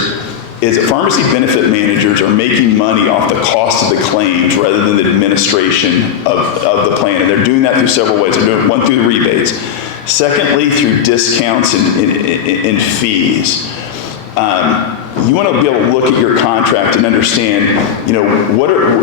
is that pharmacy benefit managers are making money off the cost of the claims rather than the administration of the plan. And they're doing that through several ways. They're doing one through the rebates. Secondly, through discounts and fees. You want to be able to look at your contract and understand,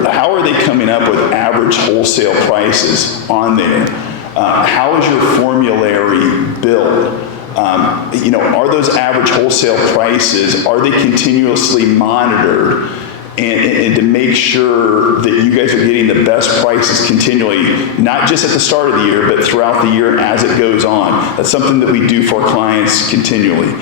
how are they coming up with average wholesale prices on there? How is your formulary built? Are those average wholesale prices, are they continuously monitored and to make sure that you guys are getting the best prices continually, not just at the start of the year, but throughout the year and as it goes on? That's something that we do for our clients continually.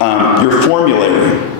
Your formulary.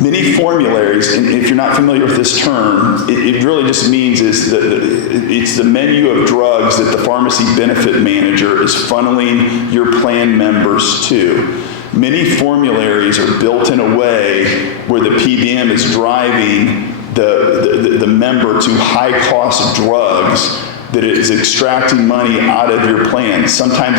Many formularies, and if you're not familiar with this term, it really just means it's the menu of drugs that the pharmacy benefit manager is funneling your plan members to. Many formularies are built in a way where the PBM is driving the member to high-cost drugs that is extracting money out of your plan. Sometimes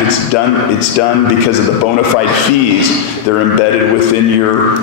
it's done because of the bona fide fees that are embedded within your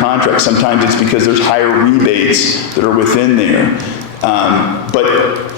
contract. Sometimes it's because there's higher rebates that are within there. But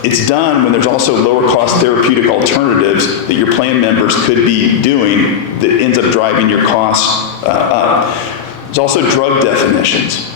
it's done when there's also lower cost therapeutic alternatives that your plan members could be doing that ends up driving your costs up. There's also drug definitions.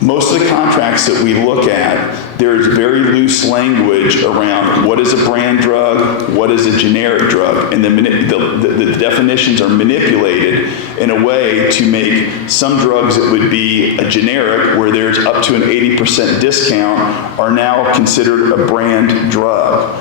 Most of the contracts that we look at, there's very loose language around what is a brand drug, what is a generic drug, and the definitions are manipulated in a way to make some drugs that would be a generic, where there's up to an 80% discount, are now considered a brand drug.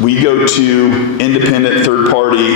We go to independent third-party,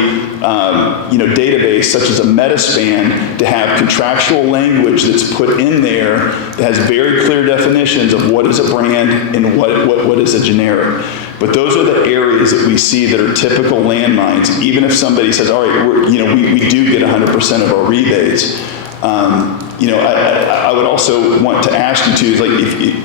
database such as a Metaspan to have contractual language that's put in there that has very clear definitions of what is a brand and what is a generic. But those are the areas that we see that are typical landmines. Even if somebody says, all right, we do get 100% of our rebates. I would also want to ask you too, is like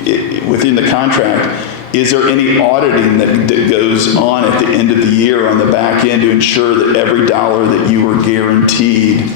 if within the contract, is there any auditing that goes on at the end of the year on the back end to ensure that every dollar that you were guaranteed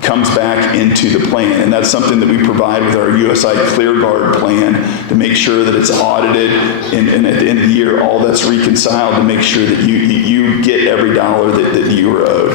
comes back into the plan? And that's something that we provide with our USI ClearGuard plan to make sure that it's audited, and at the end of the year, all that's reconciled to make sure that you get every dollar that you were owed.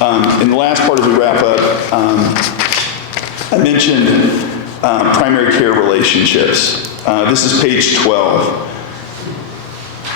And the last part as we wrap up, I mentioned primary care relationships. This is page 12.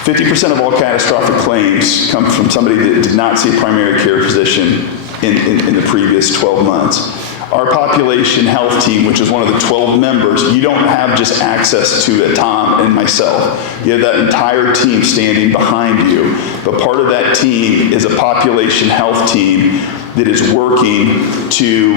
50% of all catastrophic claims come from somebody that did not see a primary care physician in the previous 12 months. Our population health team, which is one of the 12 members, you don't have just access to Tom and myself. You have that entire team standing behind you. But part of that team is a population health team that is working to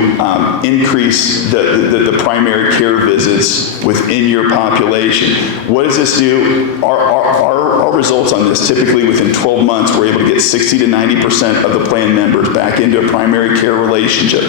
increase the primary care visits within your population. What does this do? Our results on this, typically within 12 months, we're able to get 60 to 90% of the plan members back into a primary care relationship.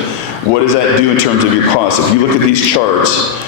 What does that do in terms of your costs? If you look at these charts,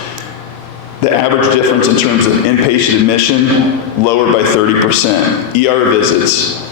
the average difference in terms of inpatient admission, lowered by 30%. ER visits,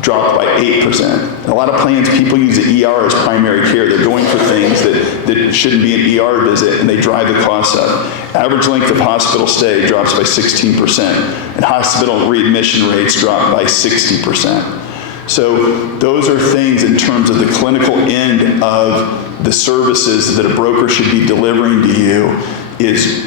dropped by 8%. In a lot of plans, people use the ER as primary care. They're going for things that shouldn't be an ER visit, and they drive the costs up. Average length of hospital stay drops by 16%, and hospital readmission rates drop by 60%. So those are things in terms of the clinical end of the services that a broker should be delivering to you, is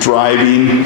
driving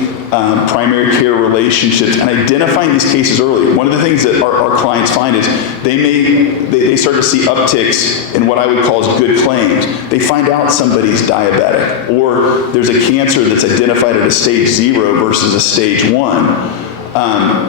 primary care relationships and identifying these cases early. One of the things that our clients find is they start to see upticks in what I would call as good claims. They find out somebody's diabetic, or there's a cancer that's identified at a stage 0 versus a stage 1.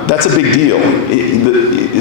That's a big deal.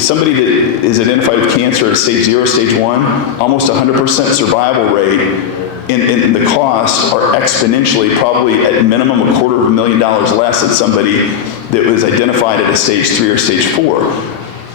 Somebody that is identified with cancer at stage 0, stage 1, almost 100% survival rate, and the costs are exponentially, probably at minimum $250,000 less than somebody that was identified at a stage 3 or stage 4.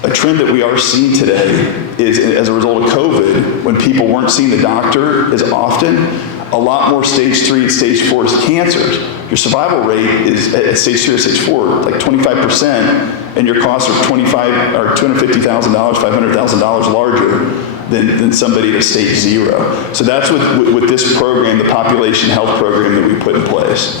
A trend that we are seeing today is, as a result of COVID, when people weren't seeing the doctor as often, a lot more stage 3 and stage 4 cancers. Your survival rate is at stage 3 or stage 4, like 25%, and your costs are $250,000, $500,000 larger than somebody at a stage 0. So that's with this program, the population health program that we put in place.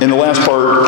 And the last part,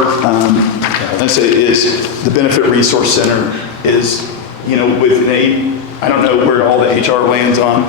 I'd say, is the Benefit Resource Center is, with Nate, I don't know where all the HR lands on,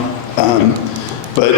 but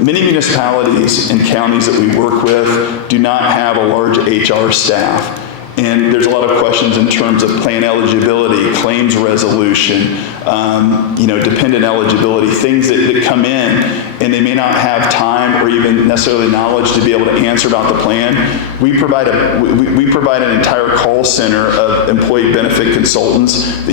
many municipalities and counties that we work with do not have a large HR staff. And there's a lot of questions in terms of plan eligibility, claims resolution, dependent eligibility, things that come in, and they may not have time or even necessarily knowledge to be able to answer about the plan. We provide an entire call center of employee benefit consultants that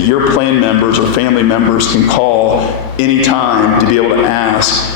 your plan members or family members can call anytime to be able to ask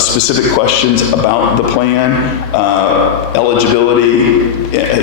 specific questions about the plan, eligibility.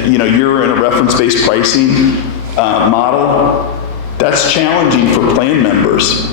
You're in a reference-based pricing model. That's challenging for plan members.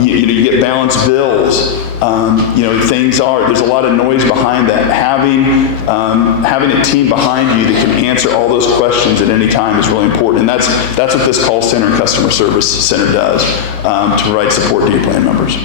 You get balanced bills. There's a lot of noise behind that. Having a team behind you that can answer all those questions at any time is really important. And that's what this call center and customer service center does, to provide support to your plan members.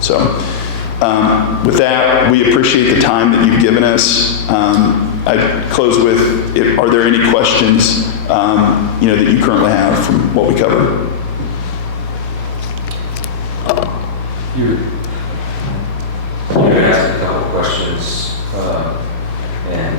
So, with that, we appreciate the time that you've given us. I'd close with, are there any questions, that you currently have from what we covered? You asked a couple questions, and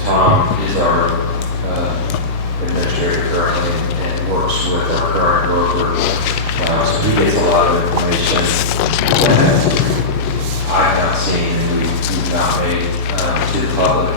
Tom is our administrator currently and works with our current broker, so he gets a lot of information that I've not seen and we've not made to the public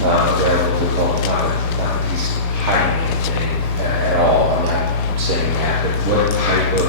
available to the public. Not that he's hiding anything at all. I'm not saying that, but what type of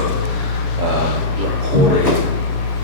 reporting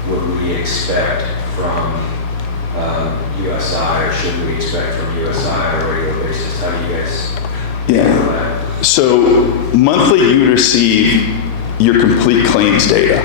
would we expect from USI, or should we expect from USI on a regular basis? How do you guys handle that? So monthly you would receive your complete claims data,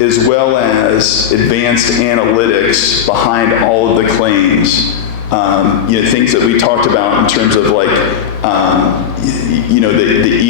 as well as advanced analytics behind all of the claims. Things that we talked about in terms of the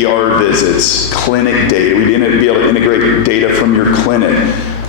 ER visits, clinic data. We'd be able to integrate data from your clinic.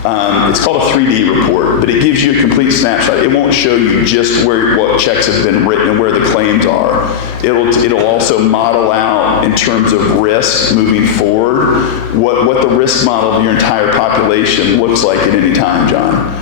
It's called a 3D report, but it gives you a complete snapshot. It won't show you just what checks have been written and where the claims are. It'll also model out in terms of risk moving forward, what the risk model of your entire population looks like at any time, John.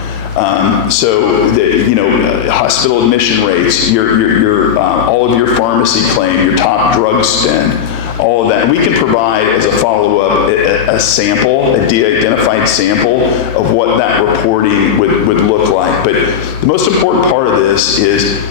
Hospital admission rates, your all of your pharmacy claim, your top drug spend, all of that. And we can provide as a follow-up a sample, a de-identified sample of what that reporting would look like. But the most important part of this is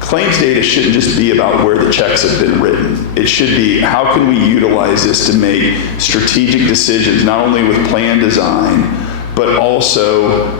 claims data shouldn't just be about where the checks have been written. It should be, how can we utilize this to make strategic decisions, not only with plan design, but also,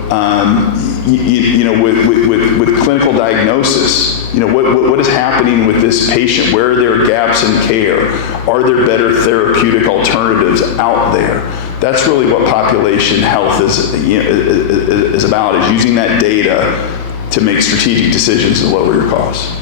with clinical diagnosis. What is happening with this patient? Where are there gaps in care? Are there better therapeutic alternatives out there? That's really what population health is about, is using that data to make strategic decisions to lower your costs.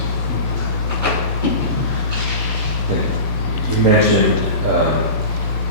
You mentioned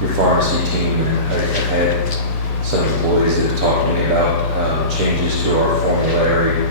your pharmacy team, and I've had some employees that have talked to me about changes to our formulary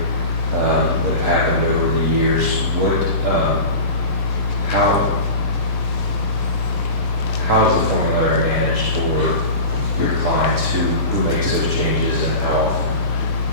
that have happened over the years. How is the formulary managed for your clients? Who makes those changes and how often?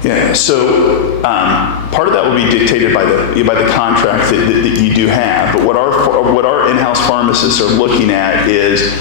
Yeah, so part of that will be dictated by the contract that you do have. But what our in-house pharmacists are looking at is,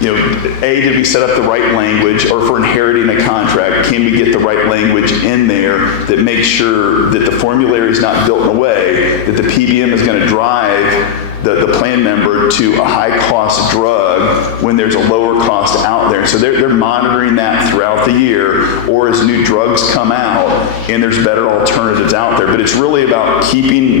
did we set up the right language, or if we're inheriting a contract, can we get the right language in there that makes sure that the formulary is not built in a way that the PBM is going to drive the plan member to a high-cost drug when there's a lower cost out there. So they're monitoring that throughout the year, or as new drugs come out and there's better alternatives out there. But it's really about keeping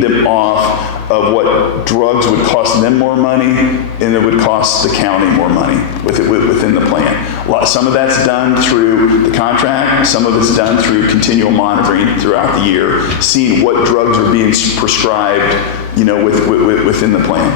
them off of what drugs would cost them more money and it would cost the county more money within the plan. Some of that's done through the contract, some of it's done through continual monitoring throughout the year, seeing what drugs are being prescribed, within the plan.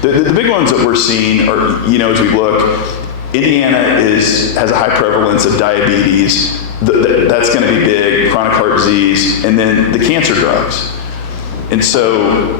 The big ones that we're seeing are, as we look, Indiana has a high prevalence of diabetes. That's going to be big, chronic heart disease, and then the cancer drugs. And so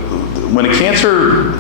when a cancer,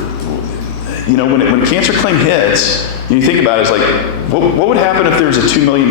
when a cancer claim hits, you think about it, it's like, what would happen if there was a $2 million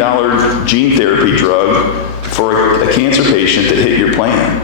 gene therapy drug for a cancer patient that hit your plan?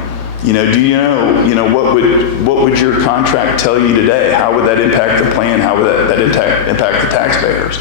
What would your contract tell you today? How would that impact the plan? How would that impact the taxpayers?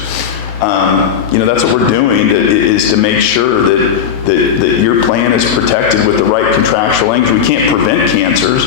That's what we're doing is to make sure that your plan is protected with the right contractual language. We can't prevent cancers.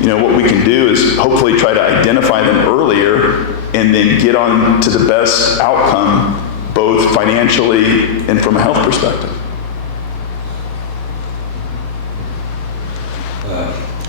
What we can do is hopefully try to identify them earlier and then get on to the best outcome, both financially and from a health perspective.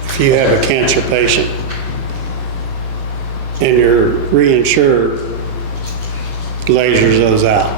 If you have a cancer patient and your reinsurer lasers those out,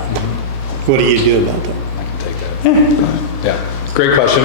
what do you do about that? I can take that. Yeah, great question.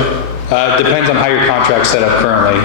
Depends on how your contract's set up currently.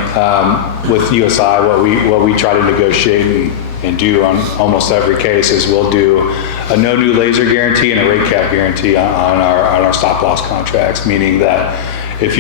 With USI, what we try to negotiate and do on almost every case is we'll do a no new laser guarantee and a rate cap guarantee on our stop loss contracts, meaning that if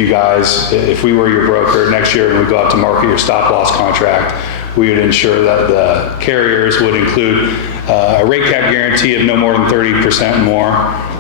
we were your broker next year and we go out to market your stop loss contract, we would ensure that the carriers would include a rate cap guarantee of no more than 30% more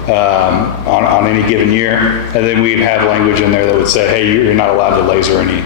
on any given year. And then we'd have language in there that would say, hey, you're not allowed to laser any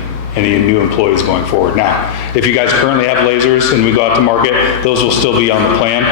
new employees going forward. Now, if you guys currently have lasers and we go out to market, those will still be on the plan.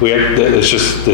It's just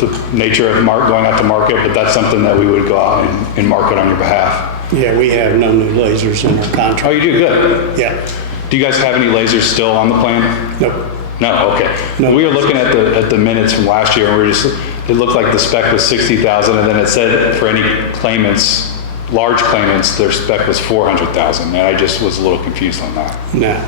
the nature of going out to market, but that's something that we would go out and market on your behalf. Yeah, we have no new lasers in our contract. Oh, you do? Good. Yeah. Do you guys have any lasers still on the plan? Nope. No, okay. No. We were looking at the minutes from last year, and it looked like the spec was 60,000, and then it said for any claimants, large claimants, their spec was 400,000, and I just was a little confused on that. No.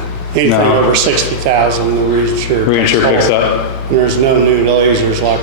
Anything over 60,000, the reinsurer picks up? And there's no new lasers, like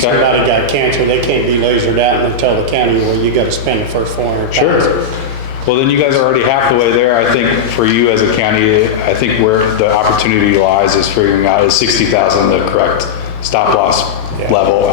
somebody got cancer, they can't be lasered out and tell the county, well, you got to spend the first 400,000. Sure. Well, then you guys are already half the way there. I think for you as a county, I think where the opportunity lies is figuring out is 60,000 the correct stop loss level.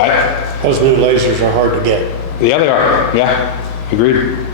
Those new lasers are hard to get. Yeah, they are. Yeah, agreed.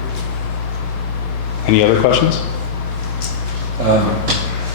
Any other questions?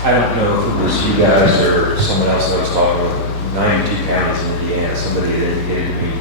I don't know if it was you guys or someone else that I was talking with, 92 counties in Indiana, somebody had indicated to me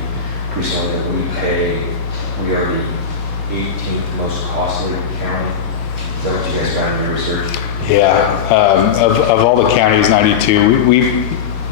recently that we are the 18th most costly county. Is that what you guys found in your research? Yeah, of all the counties, 92,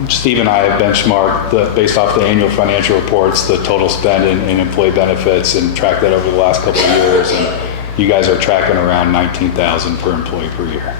Steve and I have benchmarked based off the annual financial reports, the total spend in employee benefits and tracked that over the last couple of years. And you guys are tracking around 19,000 per employee per year.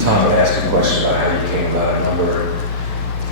Tom, I asked a question about how you came about a number.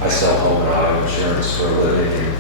I sell home and auto insurance for a living.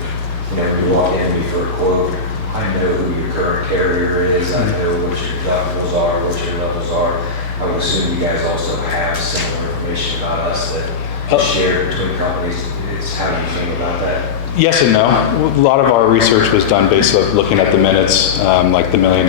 When you walk in to me for a quote, I know who your current carrier is. I know what your deductibles are, what your levels are. I would assume you guys also have similar information about us that is shared between companies. It's how you came about that. Yes and no. A lot of our research was done based on looking at the minutes, like the $1 million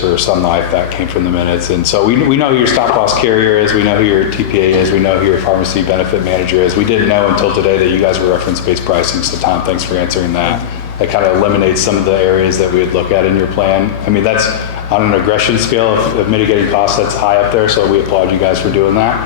for Sun Life, that came from the minutes. And so we know who your stop loss carrier is, we know who your TPA is, we know who your pharmacy benefit manager is. We didn't know until today that you guys were reference-based pricing, so Tom, thanks for answering that. That kind of eliminates some of the areas that we would look at in your plan. I mean, that's on an aggression scale of mitigating costs, that's high up there, so we applaud you guys for doing that.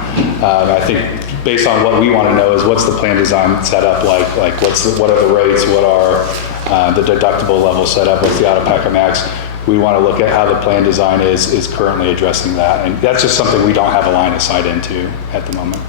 I think based on what we want to know is what's the plan design set up like what are the rates, what are the deductible levels set up, what's the out-of-pocket max. We want to look at how the plan design is currently addressing that, and that's just something we don't have a line of sight into at the moment.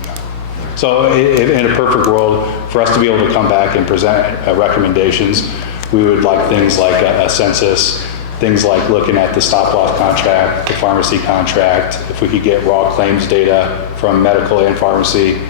So in a perfect world, for us to be able to come back and present recommendations, we would like things like a census, things like looking at the stop loss contract, the pharmacy contract, if we could get raw claims data from medical and pharmacy,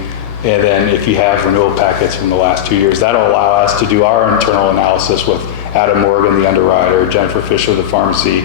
and then if you have renewal packets from the last 2 years, that'll allow us to do our internal analysis with Adam Morgan, the underwriter, Jennifer Fisher, the pharmacy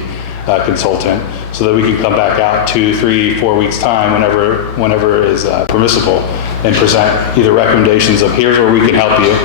consultant, so that we can come back out 2, 3, 4 weeks time, whenever is permissible, and present either recommendations of here's where we can help you,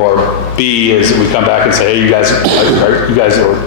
or B is we come back and say, hey, you guys are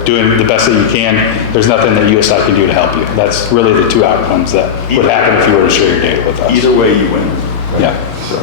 doing the best that you can. There's nothing that USI can do to help you. That's really the two outcomes that would happen if you were to share your data with us. Either way, you win. Yeah. So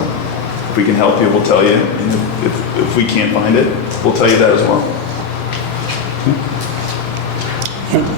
if we can help you, we'll tell you. And if we can't find it, we'll tell you that as well.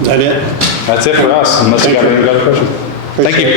Is that it? That's it for us, unless you got any other questions. Thank you.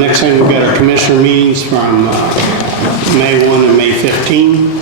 Next thing, we've got our commissioner meetings from May 1 and May 15.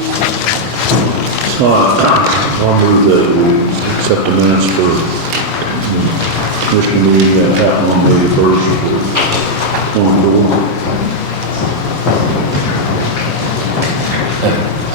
So I'll move that we accept the minutes for the commission meeting that happened on May 1st.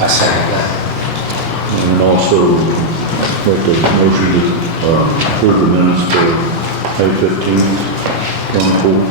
I second that. And also make the motion to approve the minutes for May 15th, 24th.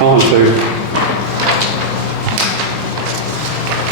All in favor?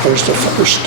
First to first.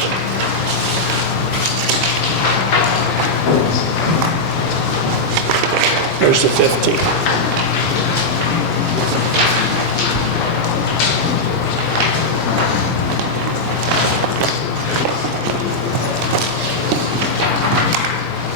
There's the 15th.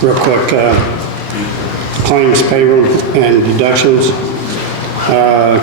Real quick, claims, payroll, and deductions.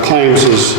Claims is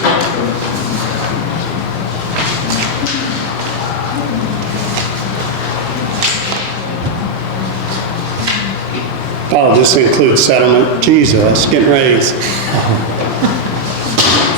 this includes settlement. Jesus, getting raised.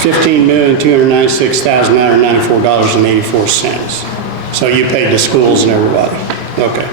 $15,296,994.84. So you paid the schools and everybody. Okay.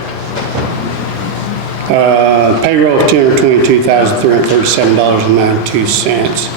Payroll of $222,337.92.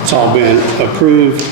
It's all been approved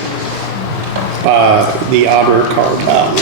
by the auditor, Carl Bowman.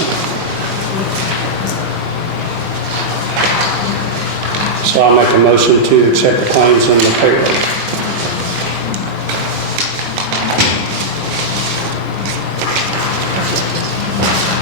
So I'll make a motion to accept the claims and the payroll.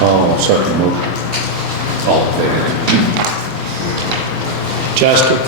I'll second motion. All in favor? Justin?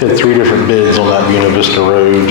Had 3 different bids on that Buena Vista Road.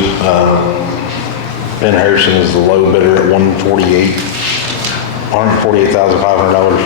Ben Harrison is the low bidder at $148,500.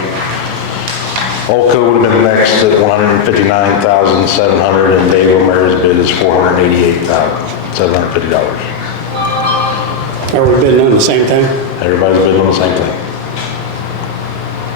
Olco would have been next at $159,700, and Dave O'Meara's bid is $488,750. Are we bidding on the same thing? Everybody's bidding on the same thing.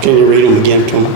Can you read them again to me?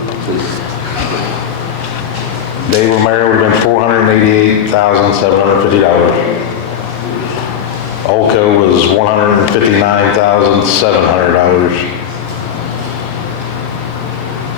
Dave O'Meara would have been $488,750. Olco was $159,700.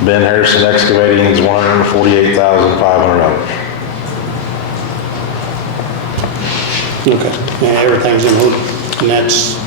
Ben Harrison Excavating is $148,500. Okay, yeah, everything's in order, and that's...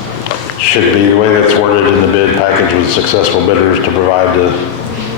Should be the way that's worded in the bid package with successful bidders to provide the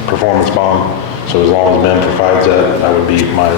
performance bond. So as long as Ben provides that, that would be my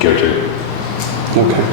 go-to. Okay.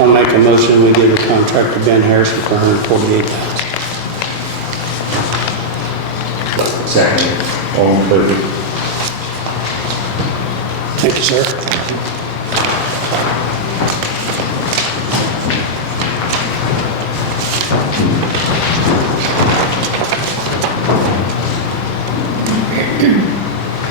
I'll make a motion, we give a contract to Ben Harrison for $148,000. Second. All in favor? Thank you, sir.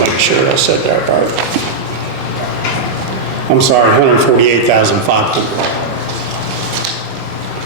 Make sure I said that right. I'm sorry, 148,500.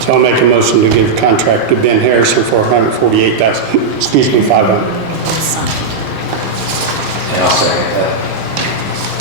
So I'll make a motion to give contract to Ben Harrison for 148,000, excuse me, 500. And I'll second that.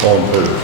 All in favor?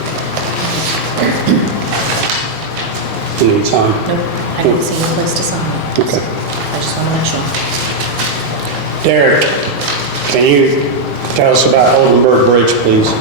You need sign? Nope, I didn't see any place to sign it. Okay. I just want to make sure. Derek, can you tell us about Oldenburg Bridge, please?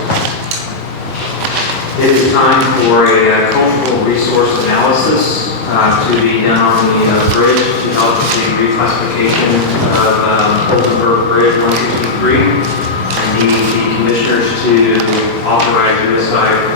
It is time for a cultural resource analysis to be done on the bridge to help with the reclassification of Oldenburg Bridge 163. I need the commissioners to authorize USI to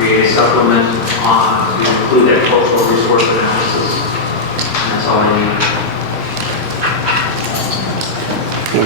create a supplement to include that cultural resource analysis. And that's all I need.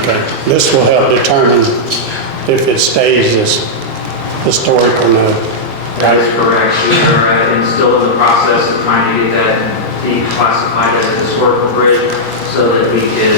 Okay. This will help determine if it stays as historic or no. That is correct. We are still in the process of trying to get that declassified as a historical bridge so that we can get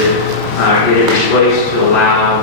it replaced to allow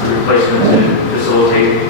the replacement to facilitate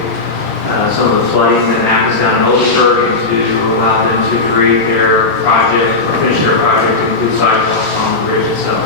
some of the flooding that happens down in Oldenburg and to allow them to create their project or finish their project to include sidewalks on the bridge itself.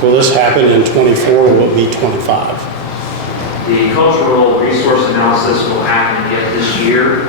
Will this happen in 24 or will it be 25? The cultural resource analysis will happen yet this year.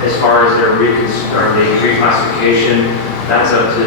As far as their reclassification, that's up to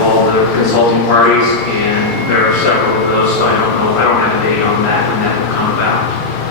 all the consulting parties, and there are several of those, so I don't know. I don't have a date on that when that will come about.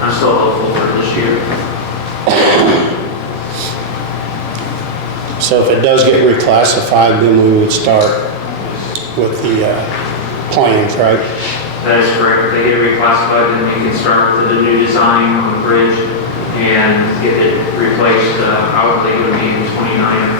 I'm still hopeful for this year. So if it does get reclassified, then we would start with the plans, right? That is correct. If they get reclassified, then we can start with the new design on the bridge and get it replaced. Probably going to be in 29 or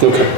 30. Okay.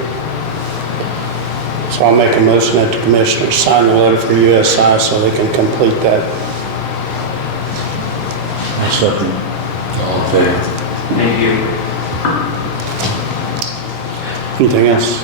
So I'll make a motion that the commissioners sign the letter for USI so they can complete that. I'll second. All in favor? Thank you. Anything else?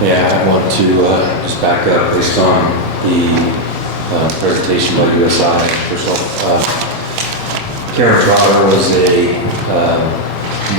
Yeah, I want to just back up based on the presentation by USI. First of all, Karen Trotter was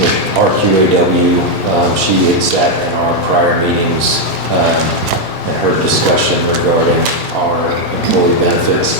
with RQAW. She had sat in our prior meetings and heard discussion regarding our employee benefits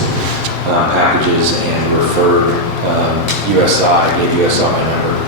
packages and referred USI, gave USI my number.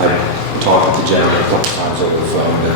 I talked with the gentleman a couple times over the phone, but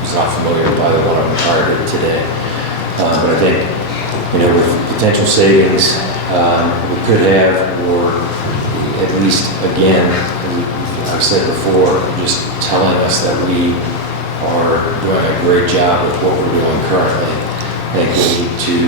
was not familiar with either one of them prior to today. But I think, with potential savings, we could have, or at least, again, I've said before, just telling us that we are doing a great job with what we're doing currently. I think we need to,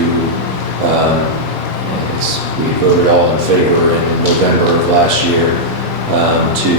we voted all in favor in November of last year to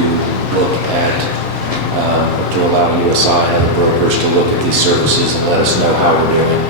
look at to allow USI and other brokers to look at these services and let us know how we're doing.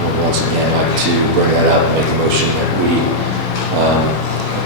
We'll once again like to bring that up and make a motion that we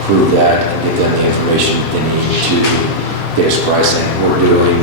approve that and give them the information that they need to get us pricing. We're doing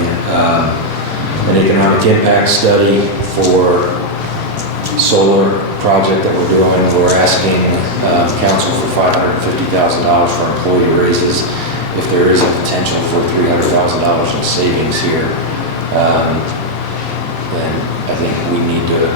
an economic impact study for solar project that we're doing. We're asking council for $550,000 for employee raises. If there is a potential for $300,000 in savings here, then I think we need to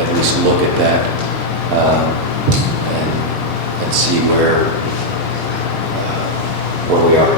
at least look at that and see where we are.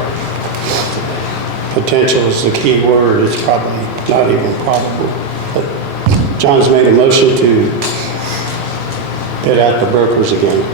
Potential is the key word. It's probably not even probable. But John's made a motion to bid out the brokers again.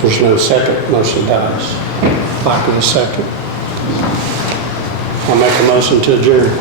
There's no second, motion dies. Lack of a second. I'll make a motion to adjourn.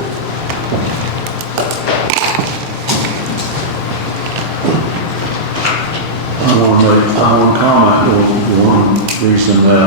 I want to comment on one reason that I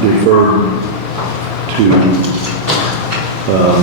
deferred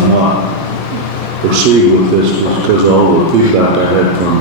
not proceed with this was because of all the feedback I had from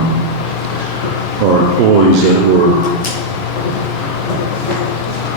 our employees that were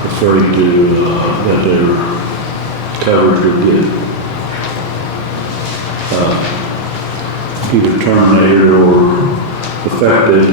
afraid that their coverage would get either terminated or affected,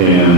and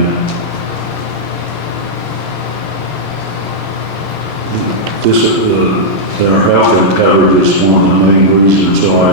this, our health coverage is one of the main reasons why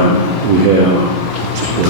we have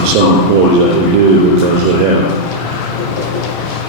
some employees that we do, because they have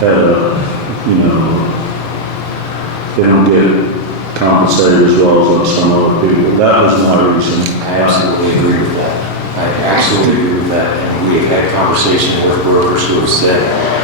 had they don't get compensated as well as some other people. That was my reason. I absolutely agree with that. I absolutely agree with that. And we have had conversations with brokers who have said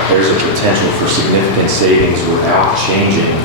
there's a potential for significant savings without changing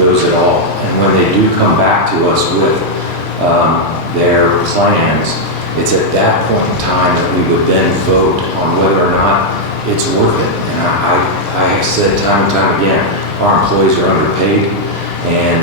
those at all. And when they do come back to us with their plans, it's at that point in time that we would then vote on whether or not it's worth it. And I have said time and time again, our employees are underpaid, and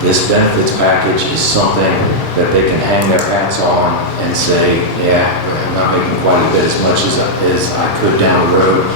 this benefits package is something that they can hang their hats on and say, yeah, I'm not making quite a bit as much as I could down the road,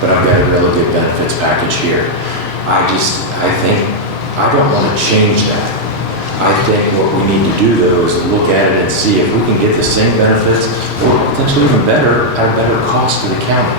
but I've got a really good benefits package here. I think I don't want to change that. I think what we need to do, though, is look at it and see if we can get the same benefits, or potentially even better, at a better cost to the county.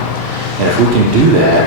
And if we can do that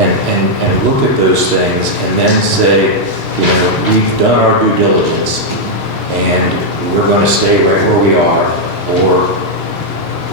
and look at those things and then say, we've done our due diligence and we're going to stay right where we are, or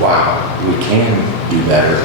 wow, we can do better.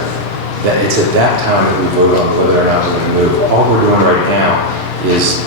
That it's at that time that we vote on whether or not we're going to move. All we're doing right now is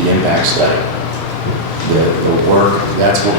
the impact study. The work, that's what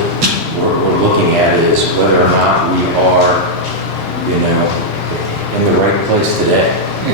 we're looking at, is whether or not we are, in the right place today. We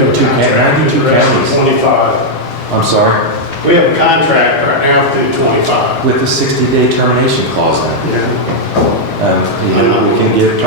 have 92 counties. 25. I'm sorry? We have a contract right now through 25. With the 60-day termination clause in it. Yeah. We can give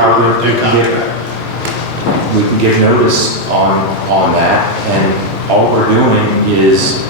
we can give notice on that, and all we're doing is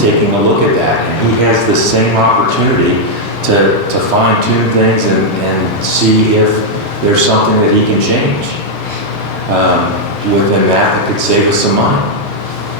taking a look at that. And he has the same opportunity to fine tune things and see if there's something that he can change within that could save us some money.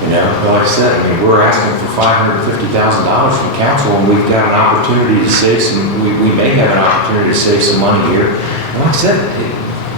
But like I said, we're asking for $550,000 from council, and we've got an opportunity to save some. We may have an opportunity to save some money here. And like I said,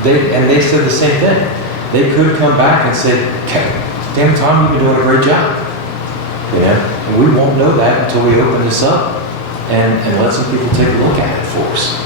they said the same thing. They could come back and say, "Okay, damn Tom, you've been doing a great job." And we won't know that until we open this up and let some people take a look at it for us.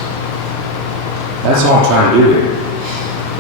That's all I'm trying to do here.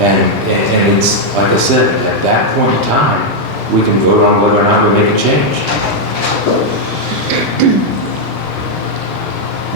And it's, like I said, at that point in time, we can vote on whether or not we make a change.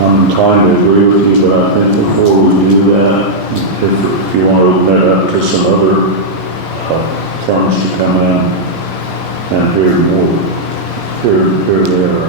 I'm inclined to agree with you, but I think before we do that, if you want to open it up to some other firms to come in and hear their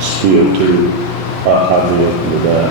spiel too, I'd be open to that.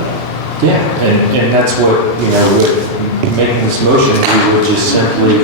Yeah, and that's what, with making this motion, we would just simply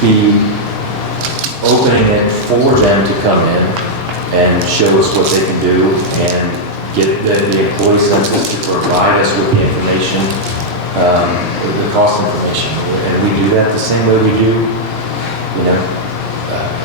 be opening it for them to come in and show us what they can do and get the employee census to provide us with the information, the cost information. And we do that the same way we do,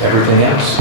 everything else.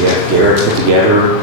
We have Garrett put together,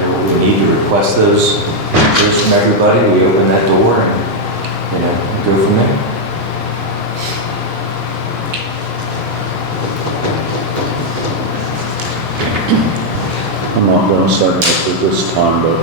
what we need to request those from everybody. We open that door and, go from there. I'm not going to second it at this time, but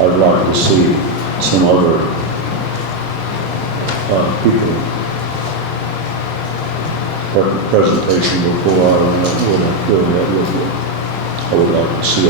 I'd like to see some other people presentation before I would go ahead with it. I would like to see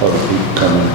other people come in.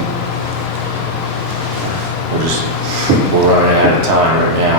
We're running out of time right now.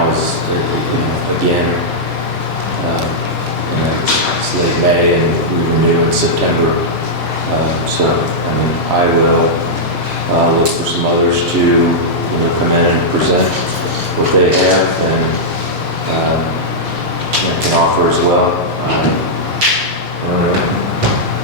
Again, it's late May and we renew in September. I will look for some others to come in and present what they have and can offer as well.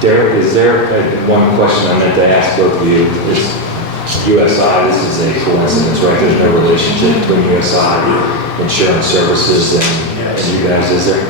Derek, is there, one question I meant to ask both of you, is USI, this is a coincidence, right? There's no relationship between USI, insurance services, and you guys, is there?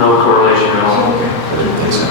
No correlation at all. I didn't think so.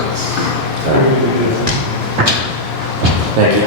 Thank you.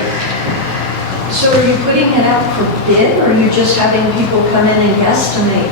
So are you putting it out for bid, or are you just having people come in and guesstimate?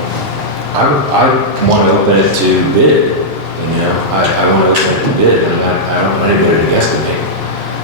I want to open it to bid, you know, I want to open it to bid, and I don't want anybody to guesstimate,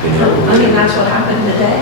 you know. I mean, that's what happened today.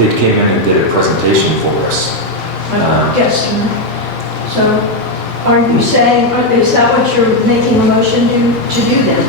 They came in and did a presentation for us. Guesstimate. So are you saying, is that what you're making a motion to do then?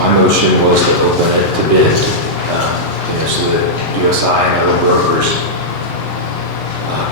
My motion was to open it to bid, you know, so that USI and other brokers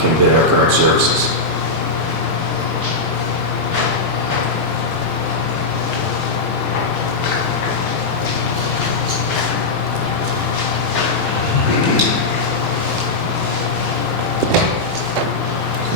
can bid our current services.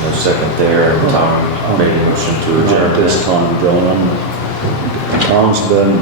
No second there, and Tom made a motion to adjourn. At this time, John, Tom's been,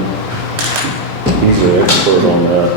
he's an expert on that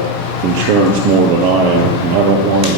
insurance more than I am, and I don't want to.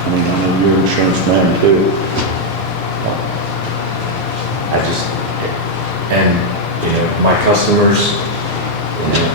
I mean, I know you're an insurance man too. I just, and, you know, my customers, you know,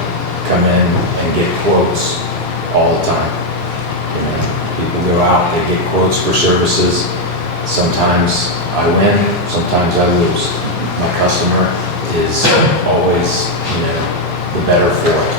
come in and get quotes all the time. You know, people go out, they get quotes for services. Sometimes I win, sometimes I lose. My customer is always, you know, the better for it.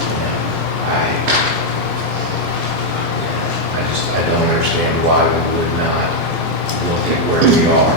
You know, I don't understand why we would not look at where we are.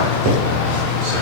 So,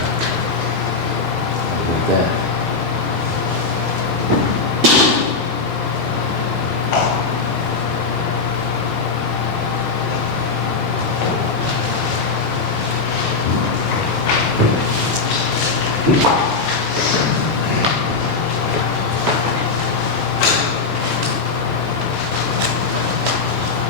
with that.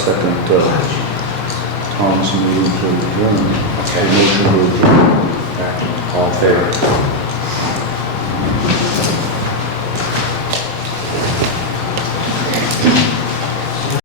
Second, Tom's moving to adjourn. Okay. Motion to adjourn. All in favor?